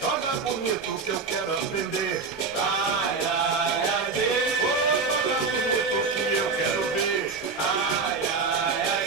joga bonito que eu quero aprender. Ai, ai, ai, joga bonito que eu quero ver. Ai, ai, ai,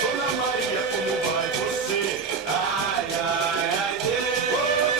Dona Maria, como vai você? Ai, ai, ai, joga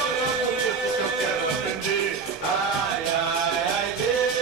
bonito que eu quero aprender. Ai, ai, ai,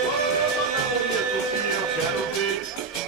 joga bonito que eu quero ver.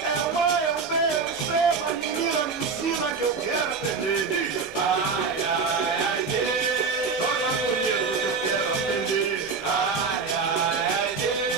É o A, é o B, é o C, a menina me ensina que eu quero aprender. Ai, ai, ai, joga bonito que eu quero aprender. Ai, ai, ai,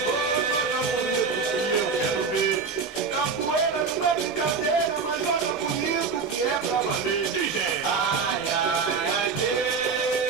joga bonito que eu quero ver. Capoeira não é brincadeira, mas joga bonito que é pra valer. Ai, ai, ai,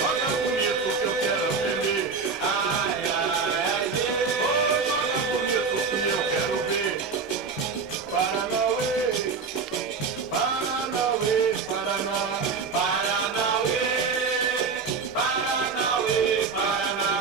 joga bonito que eu quero aprender. Ai, ai, ai, joga bonito que eu quero ver. Paranauê, Paranauê, Paraná. Paranauê, Paranauê, Paraná.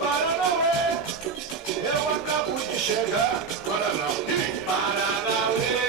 Paranauê, eu acabo de chegar. Paranauê, Paranauê,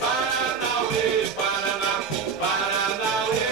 Paranauê, Paraná. Paranauê,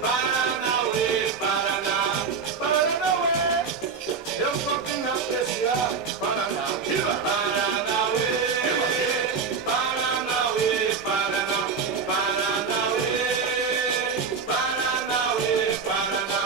Paranauê, Paraná. Paranauê, eu só vim apreciar. Paraná, Paranauê, Paranauê, Paraná. Paranauê, Paranauê, Paraná.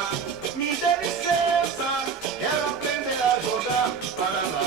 Me dê licença, quero aprender a jogar. Paraná,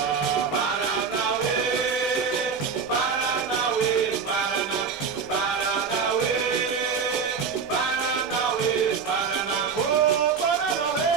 Paranauê, Paranauê, Paraná. Paranauê, Paranauê, Paraná. Ô Paranauê,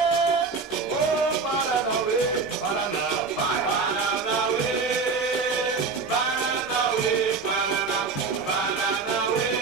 Paraná. Paranauê, Paranauê, Paraná. Paranauê,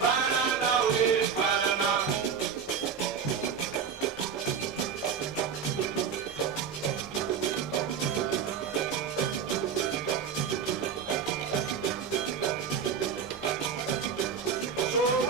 Paranauê, Paraná. Sou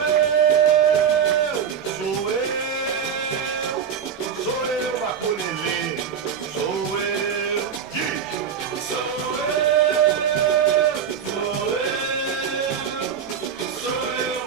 eu, Maculelê, sou eu,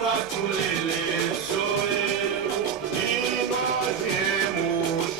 Maculelê, sou eu, e nós viemos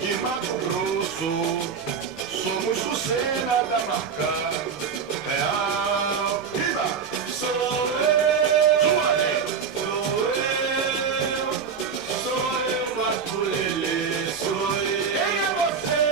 de Mato Grosso, somos do Sena da Marca Real. Viva! Sou eu, Maculelê, sou eu. Quem é você?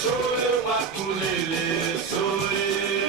Sou eu, Maculelê, sou eu.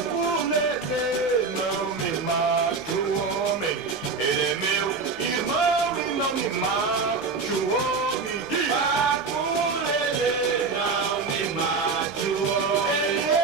Maculelê, não me mate o homem, ele é meu irmão e não me mate o homem. Maculelê, não me mate o homem, ele é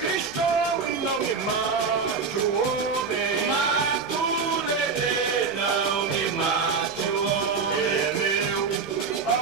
cristão e não me mate o homem. Maculelê, não me mate o homem, ele é meu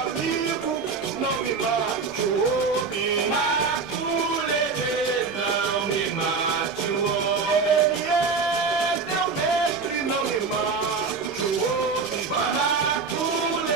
amigo, não me mate o homem. Maculelê, não me mate o homem, ele é teu mestre, não me mate o homem. Maculelê,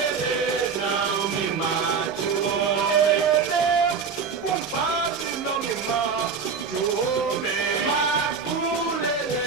não me mate o homem, meu compadre, não me mate o homem. Maculelê,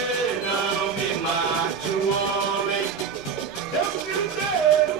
não me mate o homem. Deus que lhe deu,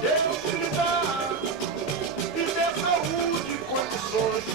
Deus que lhe dá, e dê saúde e condições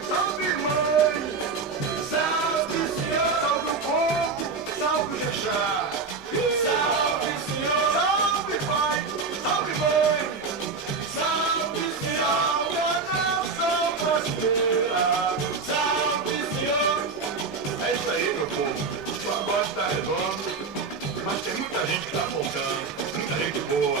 muita gente que tá faltando, muita gente boa.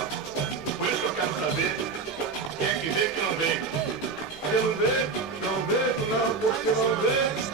Por isso que eu quero saber quem é que vê que não vem. Quem não vê, não vejo não, porque não vejo.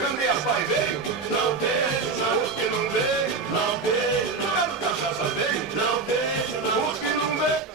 Candeia pai veio, não vejo não, porque não veio, não vejo não. Quero cachaça veio, não vejo não, porque não veio.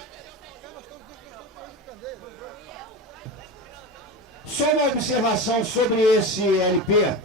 Só uma observação sobre esse LP,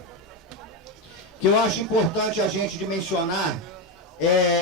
que eu acho importante a gente dimensionar,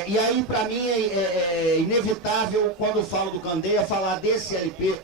e aí para mim é inevitável, quando eu falo do Candeia, falar desse LP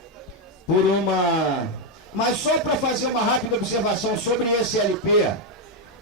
por uma... Mas só para fazer uma rápida observação sobre esse LP,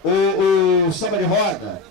o Samba de Roda,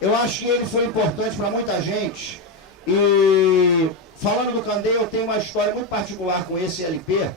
eu acho que ele foi importante para muita gente, e falando do Candeia, eu tenho uma história muito particular com esse LP,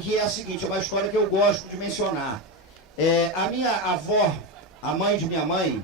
que é a seguinte, é uma história que eu gosto de mencionar. A minha avó, a mãe de minha mãe,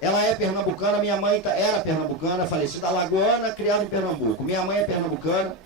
ela é pernambucana, minha mãe era pernambucana, falecida alagoana, criada em Pernambuco. Minha mãe é pernambucana,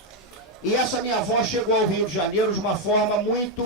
e essa minha avó chegou ao Rio de Janeiro de uma forma muito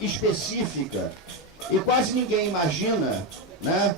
específica, e quase ninguém imagina, né,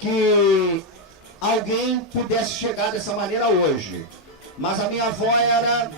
que alguém pudesse chegar dessa maneira hoje. Mas a minha avó era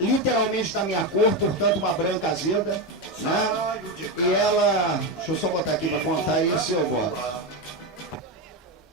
literalmente da minha cor, portanto uma branca azeda, né? E ela, deixa eu só botar aqui para contar isso, eu boto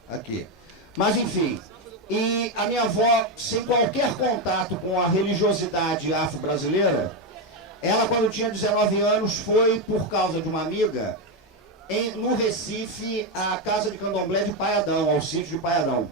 aqui. Mas enfim, e a minha avó, sem qualquer contato com a religiosidade afro-brasileira, ela quando tinha 19 anos foi, por causa de uma amiga, no Recife, à casa de candomblé de Paiadão, ao sítio de Paiadão.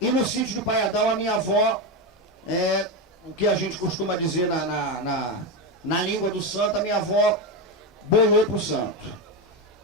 E no sítio de Paiadão a minha avó, o que a gente costuma dizer na língua do santo, a minha avó bolou para o santo.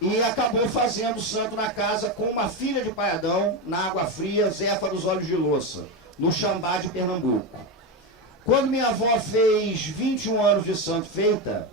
E acabou fazendo o santo na casa com uma filha de Paiadão, na Água Fria, Zefa dos Olhos de Louça, no Xambá de Pernambuco. Quando minha avó fez 21 anos de santo feita,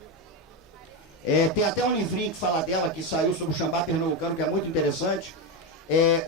tem até um livrinho que fala dela, que saiu sobre o Xambá pernambucano, que é muito interessante.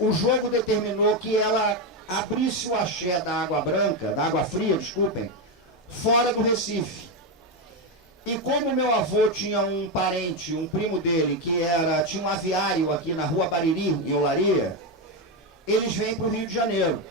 O jogo determinou que ela abrisse o axé da Água Branca, da Água Fria, desculpem, fora do Recife. E como meu avô tinha um parente, um primo dele, que tinha um aviário aqui na Rua Bariri, em Olaria, eles vêm para o Rio de Janeiro.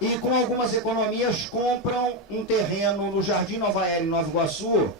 E com algumas economias compram um terreno no Jardim Nova Era, em Nova Iguaçu,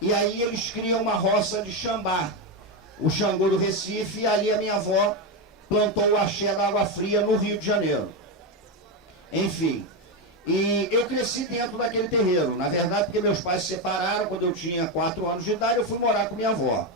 e aí eles criam uma roça de Xambá, o Xangô do Recife, e ali a minha avó plantou o axé da Água Fria no Rio de Janeiro. Enfim, e eu cresci dentro daquele terreiro. Na verdade, porque meus pais se separaram quando eu tinha 4 anos de idade, eu fui morar com minha avó.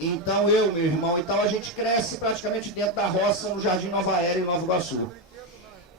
Então eu, meu irmão e tal, a gente cresce praticamente dentro da roça no Jardim Nova Era, em Nova Iguaçu.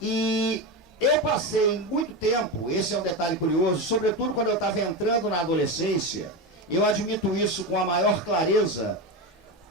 E eu passei muito tempo, esse é um detalhe curioso, sobretudo quando eu estava entrando na adolescência, eu admito isso com a maior clareza,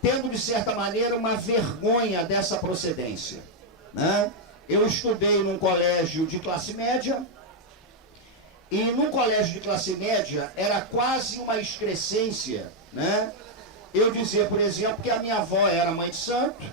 tendo de certa maneira uma vergonha dessa procedência, né? Eu estudei num colégio de classe média, e num colégio de classe média era quase uma excrescência, né? Eu dizer, por exemplo, que a minha avó era mãe de santo,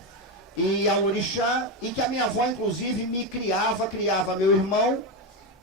e a orixá, e que a minha avó, inclusive, me criava meu irmão,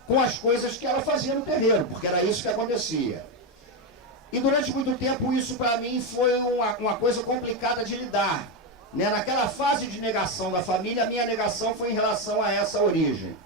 com as coisas que ela fazia no terreiro, porque era isso que acontecia. E durante muito tempo isso para mim foi uma coisa complicada de lidar, né? Naquela fase de negação da família, a minha negação foi em relação a essa origem.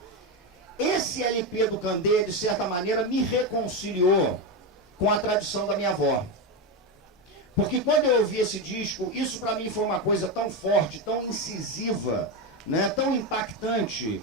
Esse LP do Candeia, de certa maneira, me reconciliou com a tradição da minha avó. Porque quando eu ouvi esse disco, isso para mim foi uma coisa tão forte, tão incisiva, né, tão impactante,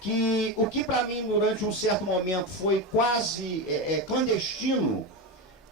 que o que para mim durante um certo momento foi quase clandestino,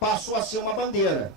passou a ser uma bandeira.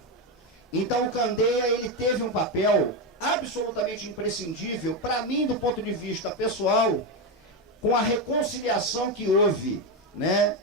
Então o Candeia, ele teve um papel absolutamente imprescindível, para mim do ponto de vista pessoal, com a reconciliação que houve, né,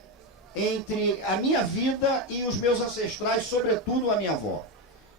entre a minha vida e os meus ancestrais, sobretudo a minha avó.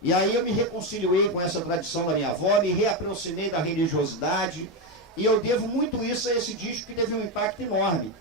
E aí eu me reconciliei com essa tradição da minha avó, me reaproximei da religiosidade, e eu devo muito isso a esse disco que teve um impacto enorme.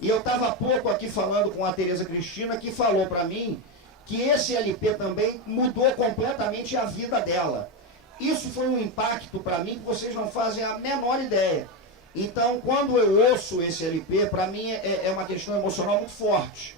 E eu estava há pouco aqui falando com a Tereza Cristina, que falou para mim que esse LP também mudou completamente a vida dela. Isso foi um impacto para mim que vocês não fazem a menor ideia. Então, quando eu ouço esse LP, para mim é uma questão emocional muito forte,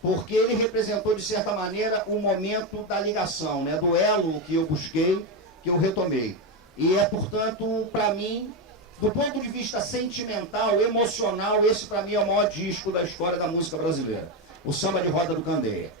porque ele representou, de certa maneira, o momento da ligação, né, do elo que eu busquei que eu retomei. E é, portanto, para mim, do ponto de vista sentimental, emocional, esse para mim é o maior disco da história da música brasileira. O Samba de Roda do Candeia.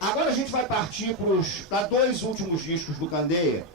Agora a gente vai partir para dois últimos discos do Candeia.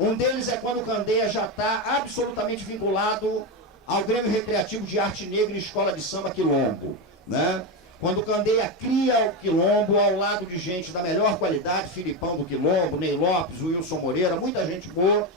Um deles é quando o Candeia já está absolutamente vinculado ao Grêmio Recreativo de Arte Negra e Escola de Samba Quilombo, né? Quando o Candeia cria o Quilombo ao lado de gente da melhor qualidade, Filipão do Quilombo, Ney Lopes, Wilson Moreira, muita gente boa,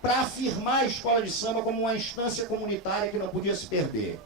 para afirmar a escola de samba como uma instância comunitária que não podia se perder.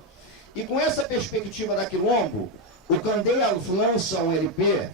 E com essa perspectiva da Quilombo, o Candeia lança um LP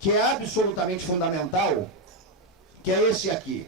que é absolutamente fundamental, que é esse aqui,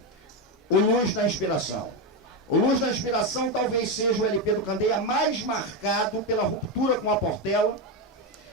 o Luz da Inspiração. O Luz da Inspiração talvez seja o LP do Candeia mais marcado pela ruptura com a Portela,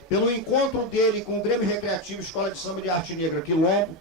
pelo encontro dele com o Grêmio Recreativo Escola de Samba de Arte Negra Quilombo,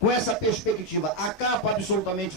com essa perspectiva. A capa absolutamente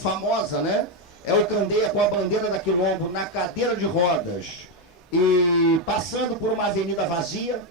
famosa, né? É o Candeia com a bandeira da Quilombo na cadeira de rodas e passando por uma avenida vazia,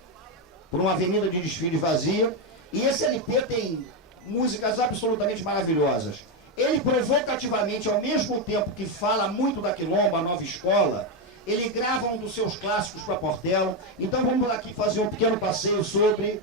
por uma avenida de desfile vazia. E esse LP tem músicas absolutamente maravilhosas. Ele provocativamente, ao mesmo tempo que fala muito da Quilombo, a nova escola, ele grava um dos seus clássicos para a Portela. Então vamos aqui fazer um pequeno passeio sobre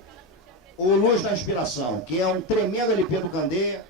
o Luz da Inspiração, que é um tremendo LP do Candeia.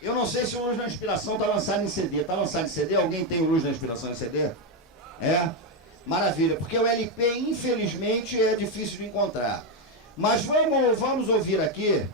Eu não sei se o Luz da Inspiração está lançado em CD. Está lançado em CD? Alguém tem o Luz da Inspiração em CD? É? Maravilha, porque o LP, infelizmente, é difícil de encontrar. Mas vamos ouvir aqui.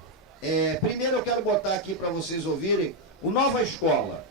Primeiro eu quero botar aqui para vocês ouvirem o Nova Escola,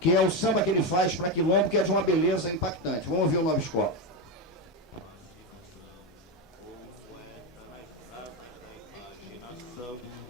que é o samba que ele faz para Quilombo, que é de uma beleza impactante. Vamos ouvir o Nova Escola.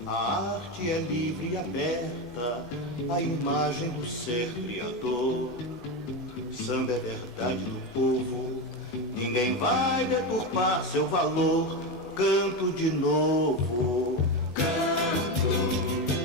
A arte é livre e aberta, a imagem do ser criador. Samba é verdade do povo, ninguém vai deturpar seu valor. Canto de novo, canto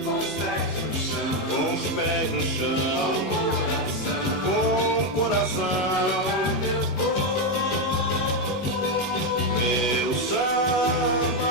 com os pés no chão, com os pés no chão, com o coração. Meu samba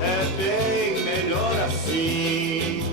é bem melhor assim,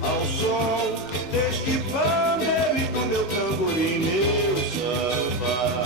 ao som deste pandeiro e do meu tamborim. Meu samba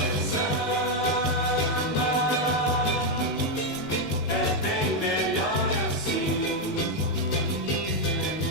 é bem melhor assim,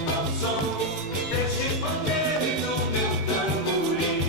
ao som deste pandeiro e do meu tamborim.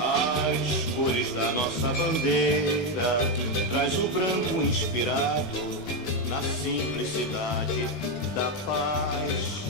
As cores da nossa bandeira traz o branco inspirado na simplicidade da paz.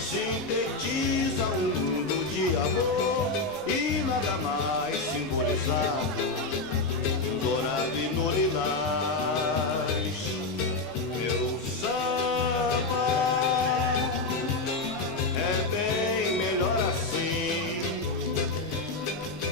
Sintetiza um mundo de amor e nada mais simbolizado, dourado e no lilás. Meu samba é bem melhor assim,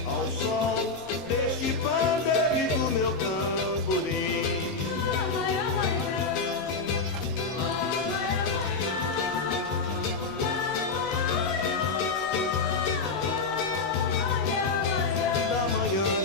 ao som deste pandeiro e do meu tamborim.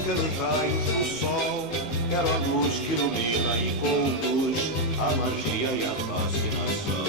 Quero os raios do sol, quero a luz que ilumina e conduz a magia e a fascinação.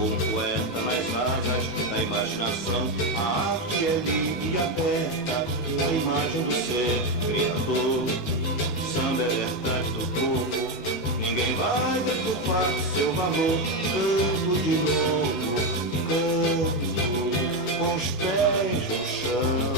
Um poeta nas asas da imaginação, a arte é livre e aberta, a imagem do ser criador. Samba é verdade do povo, ninguém vai deturpar seu valor. Canto de novo, canto com os pés no chão,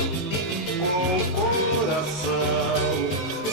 com o coração,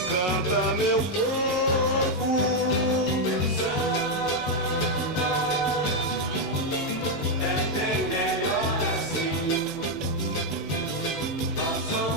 canta meu povo. É bem melhor assim, ao som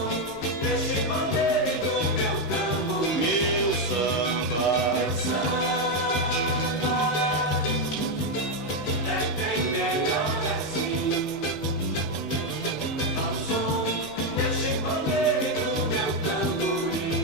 deste pandeiro e do meu tamborim. Meu samba é bem melhor assim, ao som deste pandeiro e do meu tamborim.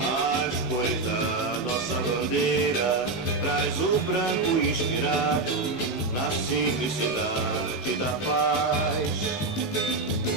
As cores da nossa bandeira traz o branco inspirado na simplicidade da paz.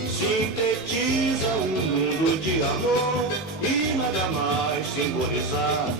Sintetiza um mundo de amor e nada brilha mais simbolizado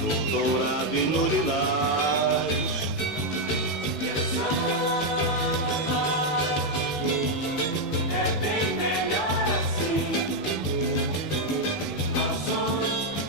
no dourado e no lilás. É bem melhor assim. Ao som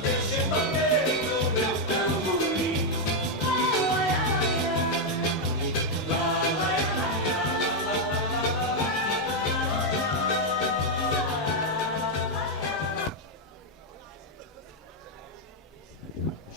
desse bater do meu tamborim.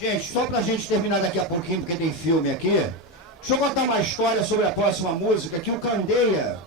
Gente, só pra gente terminar daqui a pouquinho, porque tem filme aqui, deixa eu contar uma história sobre a próxima música, que o Candeia,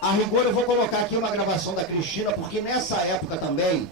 a rigor eu vou colocar aqui uma gravação da Cristina, porque nessa época também,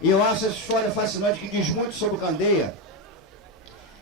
e eu acho essa história fascinante, que diz muito sobre o Candeia,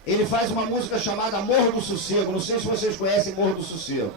ele faz uma música chamada Morro do Sossego, não sei se vocês conhecem Morro do Sossego.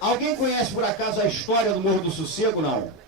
Alguém conhece por acaso a história do Morro do Sossego? Não.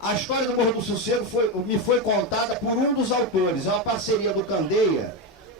A história do Morro do Sossego me foi contada por um dos autores, é uma parceria do Candeia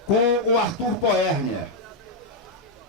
com o Arthur Poerner.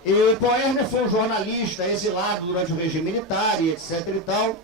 E o Poerner foi um jornalista exilado durante o regime militar e etc e tal,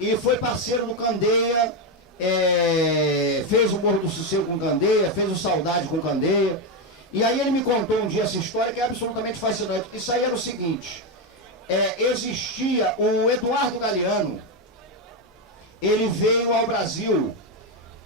e foi parceiro do Candeia, fez o Morro do Sossego com o Candeia, fez o Saudade com o Candeia, e aí ele me contou um dia essa história que é absolutamente fascinante. Isso aí era o seguinte, existia o Eduardo Galeano. Ele veio ao Brasil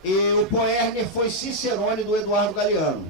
e o Poerner foi cicerone do Eduardo Galeano.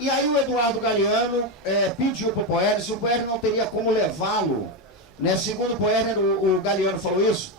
E aí o Eduardo Galeano pediu para o Poerner se o Poerner não teria como levá-lo, né, segundo o Poerner, o Galeano falou isso,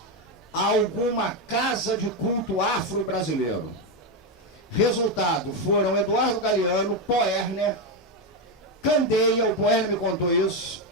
a alguma casa de culto afro-brasileiro. Resultado, foram Eduardo Galeano, Poerner, Candeia, o Poerner me contou isso,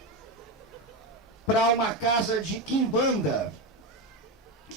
para uma casa de quimbanda,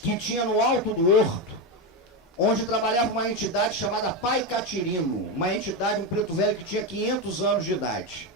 que tinha no Alto do Horto, onde trabalhava uma entidade chamada Pai Catirino, uma entidade, um preto velho que tinha 500 anos de idade.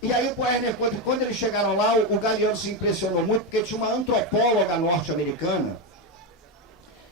E aí o Poerner, quando eles chegaram lá, o Galeano se impressionou muito, porque tinha uma antropóloga norte-americana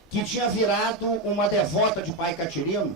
que tinha virado uma devota de Pai Catirino,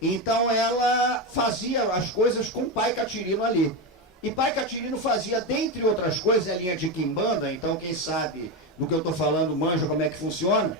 então ela fazia as coisas com Pai Catirino ali. E Pai Catirino fazia, dentre outras coisas, a linha de quimbanda, então quem sabe do que eu estou falando, manja como é que funciona,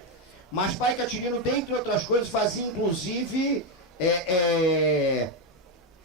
mas Pai Catirino, dentre outras coisas, fazia inclusive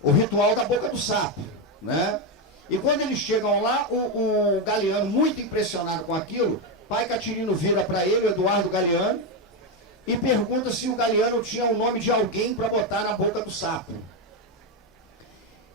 o ritual da boca do sapo, né? E quando eles chegam lá, o Galeano, muito impressionado com aquilo, Pai Catirino vira para ele, o Eduardo Galeano, e pergunta se o Galeano tinha o nome de alguém para botar na boca do sapo.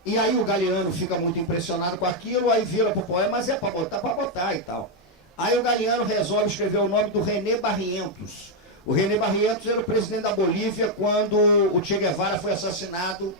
E aí o Galeano fica muito impressionado com aquilo, aí vira para o Poerner, mas é para botar e tal. Aí o Galeano resolve escrever o nome do René Barrientos. O René Barrientos era o presidente da Bolívia quando o Che Guevara foi assassinado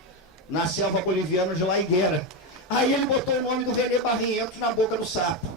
na selva boliviana de La Higuera. Aí ele botou o nome do René Barrientos na boca do sapo,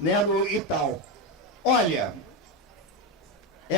né, e tal. Olha,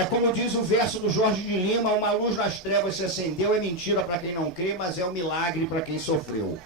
como diz o verso do Jorge de Lima, uma luz nas trevas se acendeu, é mentira para quem não crê, mas é um milagre para quem sofreu.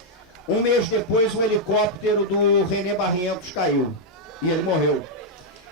Um mês depois, o helicóptero do René Barrientos caiu e ele morreu.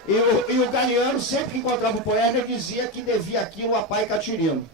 E o Galeano, sempre que encontrava o Poerner, dizia que devia aquilo a Pai Catirino.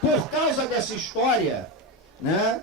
Por causa dessa história, né,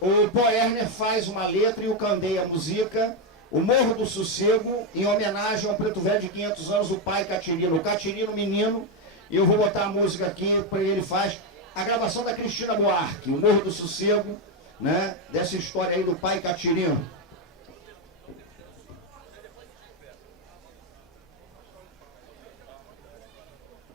o Poerner faz uma letra e o Candeia musica o Morro do Sossego, em homenagem ao preto velho de 500 anos, o Pai Catirino. O Catirino menino, e eu vou botar a música aqui, para ele faz a gravação da Cristina Buarque, o Morro do Sossego, né, dessa história aí do Pai Catirino.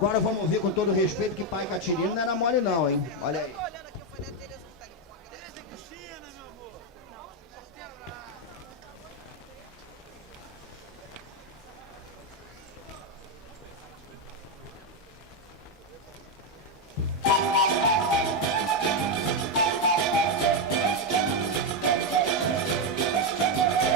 Agora vamos ver com todo respeito que Pai Catirino não era mole não, hein? Olha aí.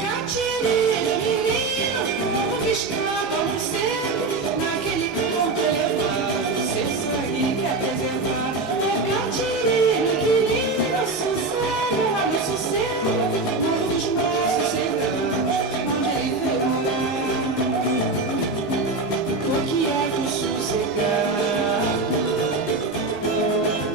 Catirino.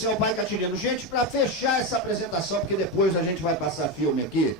Esse é o Pai Catirino. Gente, para fechar essa apresentação, porque depois a gente vai passar filme aqui,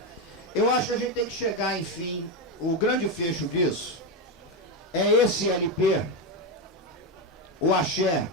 eu acho que a gente tem que chegar, enfim, o grande fecho disso é esse LP, o Axé.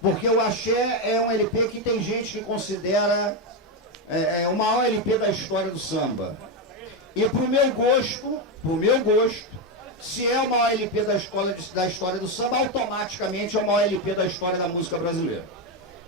Porque o Axé é um LP que tem gente que considera o maior LP da história do samba. E pro meu gosto, se é o maior LP da história do samba, automaticamente é o maior LP da história da música brasileira.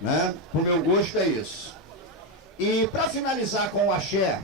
Né? Pro meu gosto é isso. E para finalizar com o Axé,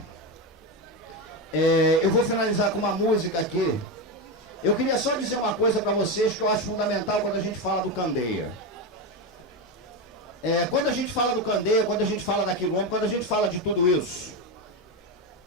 eu vou finalizar com uma música aqui. Eu queria só dizer uma coisa para vocês que eu acho fundamental quando a gente fala do Candeia. Quando a gente fala do Candeia, quando a gente fala da Quilombo, quando a gente fala de tudo isso,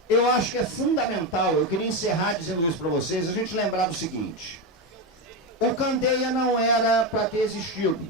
eu acho que é fundamental, eu queria encerrar dizendo isso para vocês, a gente lembrar do seguinte: o Candeia não era para ter existido.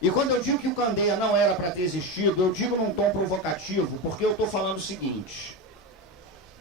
E quando eu digo que o Candeia não era para ter existido, eu digo num tom provocativo, porque eu estou falando o seguinte: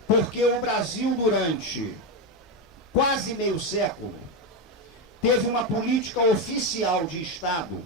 porque o Brasil, durante quase meio século, teve uma política oficial de Estado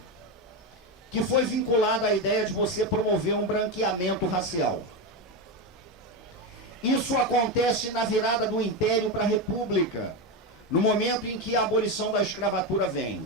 que foi vinculada à ideia de você promover um branqueamento racial. Isso acontece na virada do Império para a República, no momento em que a abolição da escravatura vem.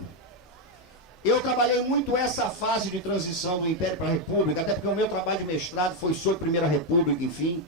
Eu trabalhei muito essa fase de transição do Império para a República, até porque o meu trabalho de mestrado foi sobre a Primeira República, enfim.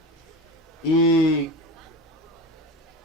E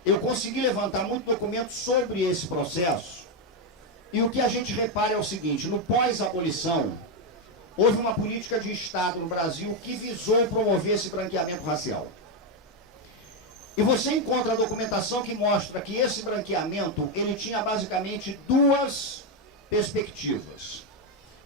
eu consegui levantar muito documento sobre esse processo. E o que a gente repara é o seguinte: no pós-abolição, houve uma política de Estado no Brasil que visou promover esse branqueamento racial. E você encontra a documentação que mostra que esse branqueamento, ele tinha basicamente duas perspectivas.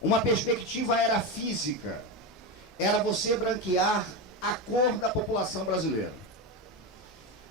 Uma perspectiva era física, era você branquear a cor da população brasileira.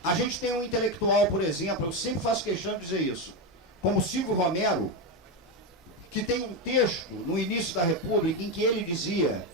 A gente tem um intelectual, por exemplo, eu sempre faço questão de dizer isso, como Silvio Romero, que tem um texto no início da República em que ele dizia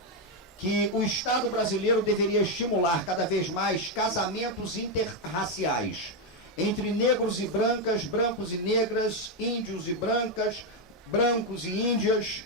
que o Estado brasileiro deveria estimular cada vez mais casamentos interraciais entre negros e brancas, brancos e negras, índios e brancas, brancos e índias,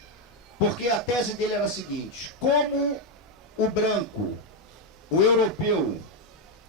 porque a tese dele era a seguinte: como o branco, o europeu,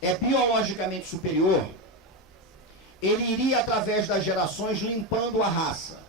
é biologicamente superior, ele iria, através das gerações, limpando a raça.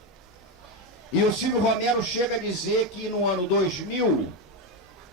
E o Silvio Romero chega a dizer que no ano 2000,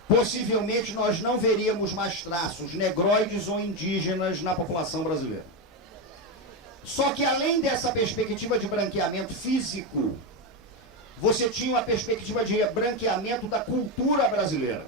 possivelmente nós não veríamos mais traços negroides ou indígenas na população brasileira. Só que além dessa perspectiva de branqueamento físico, você tinha uma perspectiva de branqueamento da cultura brasileira.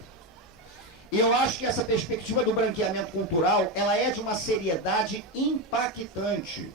E eu acho que essa perspectiva do branqueamento cultural, ela é de uma seriedade impactante.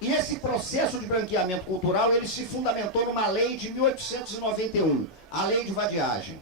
E esse processo de branqueamento cultural, ele se fundamentou numa lei de 1891, a Lei de Vadiagem.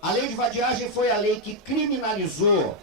A Lei de Vadiagem foi a lei que criminalizou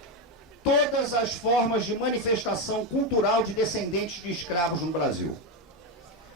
todas as formas de manifestação cultural de descendentes de escravos no Brasil.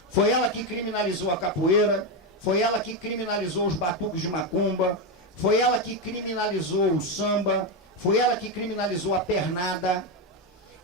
Foi ela que criminalizou a capoeira, foi ela que criminalizou os batuques de macumba, foi ela que criminalizou o samba, foi ela que criminalizou a pernada.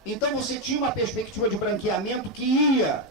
Então você tinha uma perspectiva de branqueamento que ia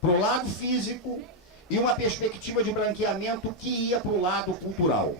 para o lado físico e uma perspectiva de branqueamento que ia para o lado cultural.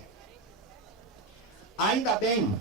Ainda bem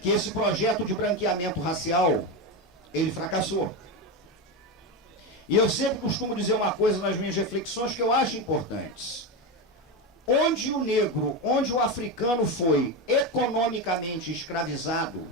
que esse projeto de branqueamento racial, ele fracassou. E eu sempre costumo dizer uma coisa nas minhas reflexões que eu acho importantes. Onde o negro, onde o africano foi economicamente escravizado,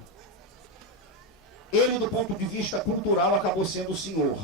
ele, do ponto de vista cultural, acabou sendo o senhor.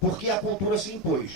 Porque a cultura se impôs.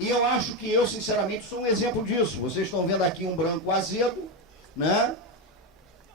E eu acho que eu, sinceramente, sou um exemplo disso. Vocês estão vendo aqui um branco azedo, né?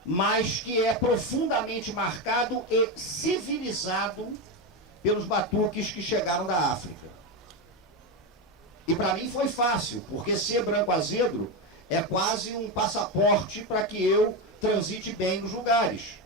Mas que é profundamente marcado e civilizado pelos batuques que chegaram da África. E para mim foi fácil, porque ser branco azedo é quase um passaporte para que eu transite bem nos lugares.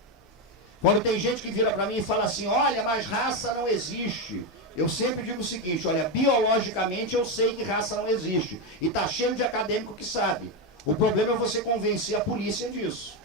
Quando tem gente que vira para mim e fala assim: olha, mas raça não existe. Eu sempre digo o seguinte: olha, biologicamente eu sei que raça não existe. E está cheio de acadêmico que sabe. O problema é você convencer a polícia disso.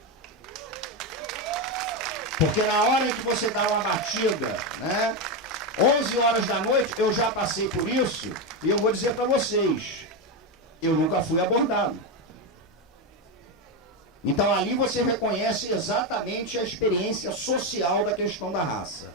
Porque na hora que você dá uma batida, né, 11 horas da noite, eu já passei por isso, e eu vou dizer para vocês, eu nunca fui abordado. Então ali você reconhece exatamente a experiência social da questão da raça.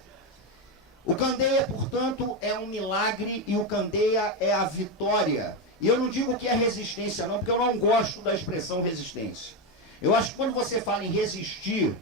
O Candeia, portanto, é um milagre e o Candeia é a vitória. E eu não digo que é resistência não, porque eu não gosto da expressão resistência. Eu acho que quando você fala em resistir,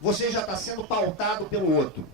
você já está sendo pautado pelo outro.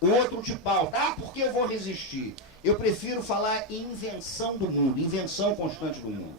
O outro te pauta. Ah, por que eu vou resistir? Eu prefiro falar em invenção do mundo, invenção constante do mundo.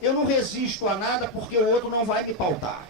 Eu não resisto a nada porque o outro não vai me pautar.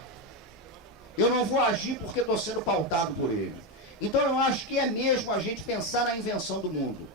Eu não vou agir porque estou sendo pautado por ele. Então eu acho que é mesmo a gente pensar na invenção do mundo.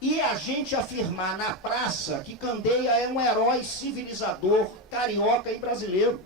E a gente afirmar na praça que Candeia é um herói civilizador, carioca e brasileiro.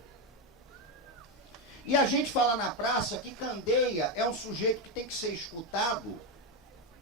E a gente fala na praça que Candeia é um sujeito que tem que ser escutado,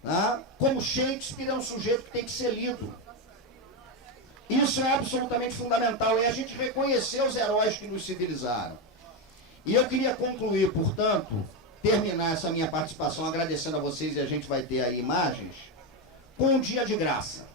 né? Como Shakespeare é um sujeito que tem que ser lido. Isso é absolutamente fundamental, é a gente reconhecer os heróis que nos civilizaram. E eu queria concluir, portanto, terminar essa minha participação agradecendo a vocês, e a gente vai ter aí imagens, com um dia de graça.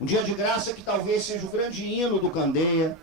Um dia de graça que talvez seja o grande hino do Candeia.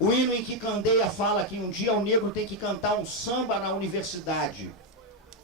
O hino em que Candeia fala que um dia o negro tem que cantar um samba na universidade,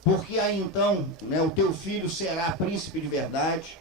porque aí então, né, o teu filho será príncipe de verdade.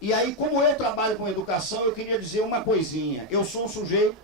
E aí, como eu trabalho com educação, eu queria dizer uma coisinha. Eu sou um sujeito,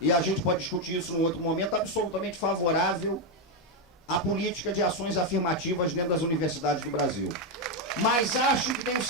e a gente pode discutir isso num outro momento, absolutamente favorável à política de ações afirmativas dentro das universidades do Brasil. Mas acho que tem o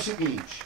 seguinte,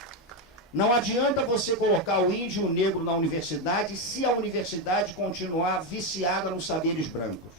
não adianta você colocar o índio e o negro na universidade se a universidade continuar viciada nos saberes brancos.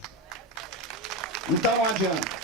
Então não adianta.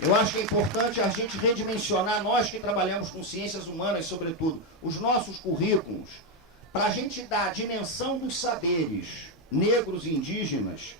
Eu acho que é importante a gente redimensionar, nós que trabalhamos com ciências humanas, sobretudo, os nossos currículos, para a gente dar a dimensão dos saberes negros e indígenas,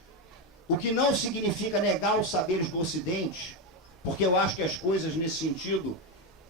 o que não significa negar os saberes do Ocidente, porque eu acho que as coisas nesse sentido,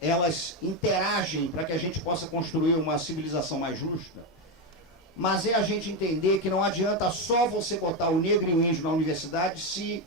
elas interagem para que a gente possa construir uma civilização mais justa, mas é a gente entender que não adianta só você botar o negro e o índio na universidade se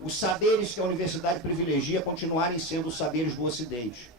os saberes que a universidade privilegia continuarem sendo os saberes do Ocidente.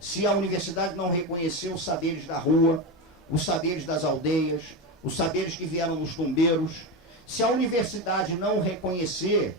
Se a universidade não reconhecer os saberes da rua, os saberes das aldeias, os saberes que vieram dos tumbeiros, se a universidade não reconhecer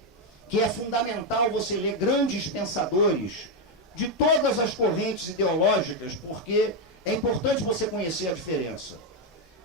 que é fundamental você ler grandes pensadores de todas as correntes ideológicas, porque é importante você conhecer a diferença.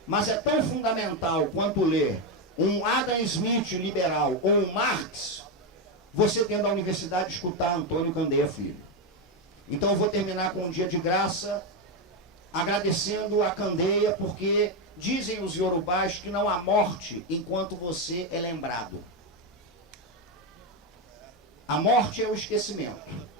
Mas é tão fundamental quanto ler um Adam Smith liberal ou um Marx, você tendo a universidade escutar Antônio Candeia Filho. Então eu vou terminar com um dia de graça, agradecendo a Candeia, porque dizem os iorubás que não há morte enquanto você é lembrado. A morte é o esquecimento.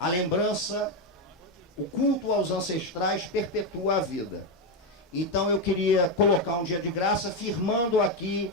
A lembrança, o culto aos ancestrais perpetua a vida. Então eu queria colocar um dia de graça, firmando aqui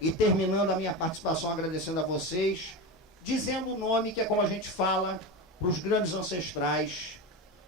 e terminando a minha participação agradecendo a vocês, dizendo o nome que é como a gente fala para os grandes ancestrais,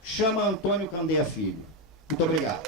chama Antônio Candeia Filho. Muito obrigado.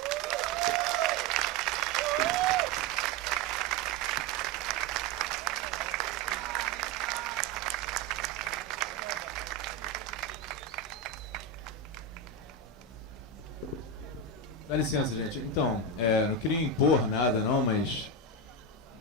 Dá licença, gente. Então, não queria impor nada não, mas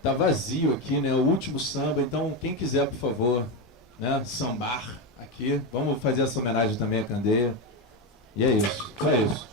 tá vazio aqui, né? O último samba, então quem quiser, por favor, né, sambar aqui. Vamos fazer essa homenagem também à Candeia. E é isso, só isso.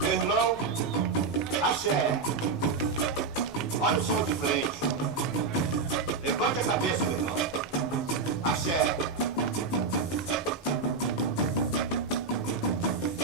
Meu irmão, axé. Olha o som de frente. Levante a cabeça, meu irmão. Axé.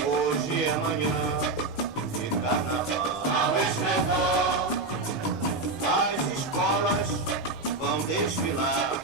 Hoje é manhã de carnaval. Ao esplendor, as escolas vão desfilar.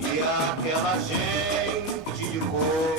E aquela gente de cor,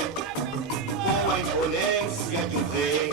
com a imponência de um rei,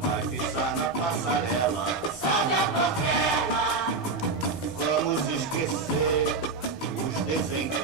vai pisar na passarela. Sobe a portela. Vamos esquecer os desenganos.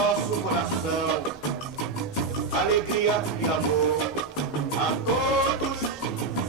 nosso coração alegria e amor a todos,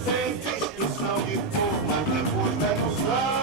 sem distinção de cor, mas depois da emoção.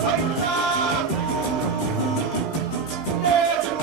Coitado, negro,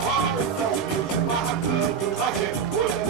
rosa, humilde, marcando, a gente foi da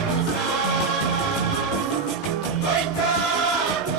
emoção. Coitado,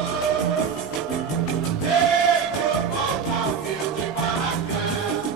negro, rosa, humilde, marcando.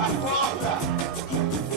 Acorda,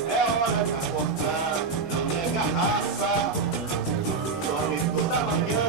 é hora de acordar, não nega raça, dorme toda manhã,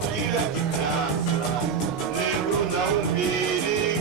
tira de graça, negro não humilhe,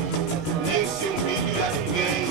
nem se humilhe a ninguém,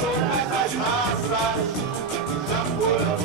todas as raças já foram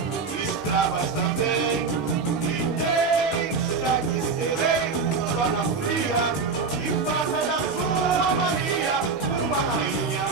escravas também, e deixa de ser rei, só na fria, e faça da sua Maria uma rainha.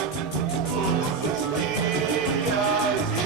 Todos os dias e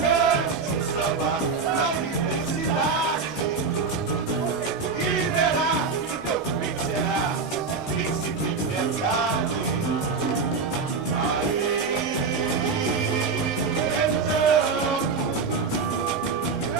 cante samba na universidade e verá que teu príncipe será príncipe de verdade. Aí então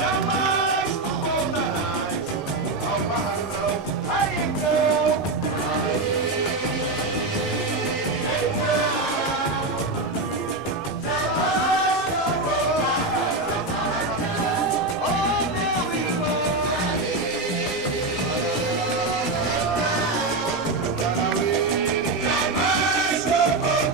jamais tu voltarás ao barracão. Aí então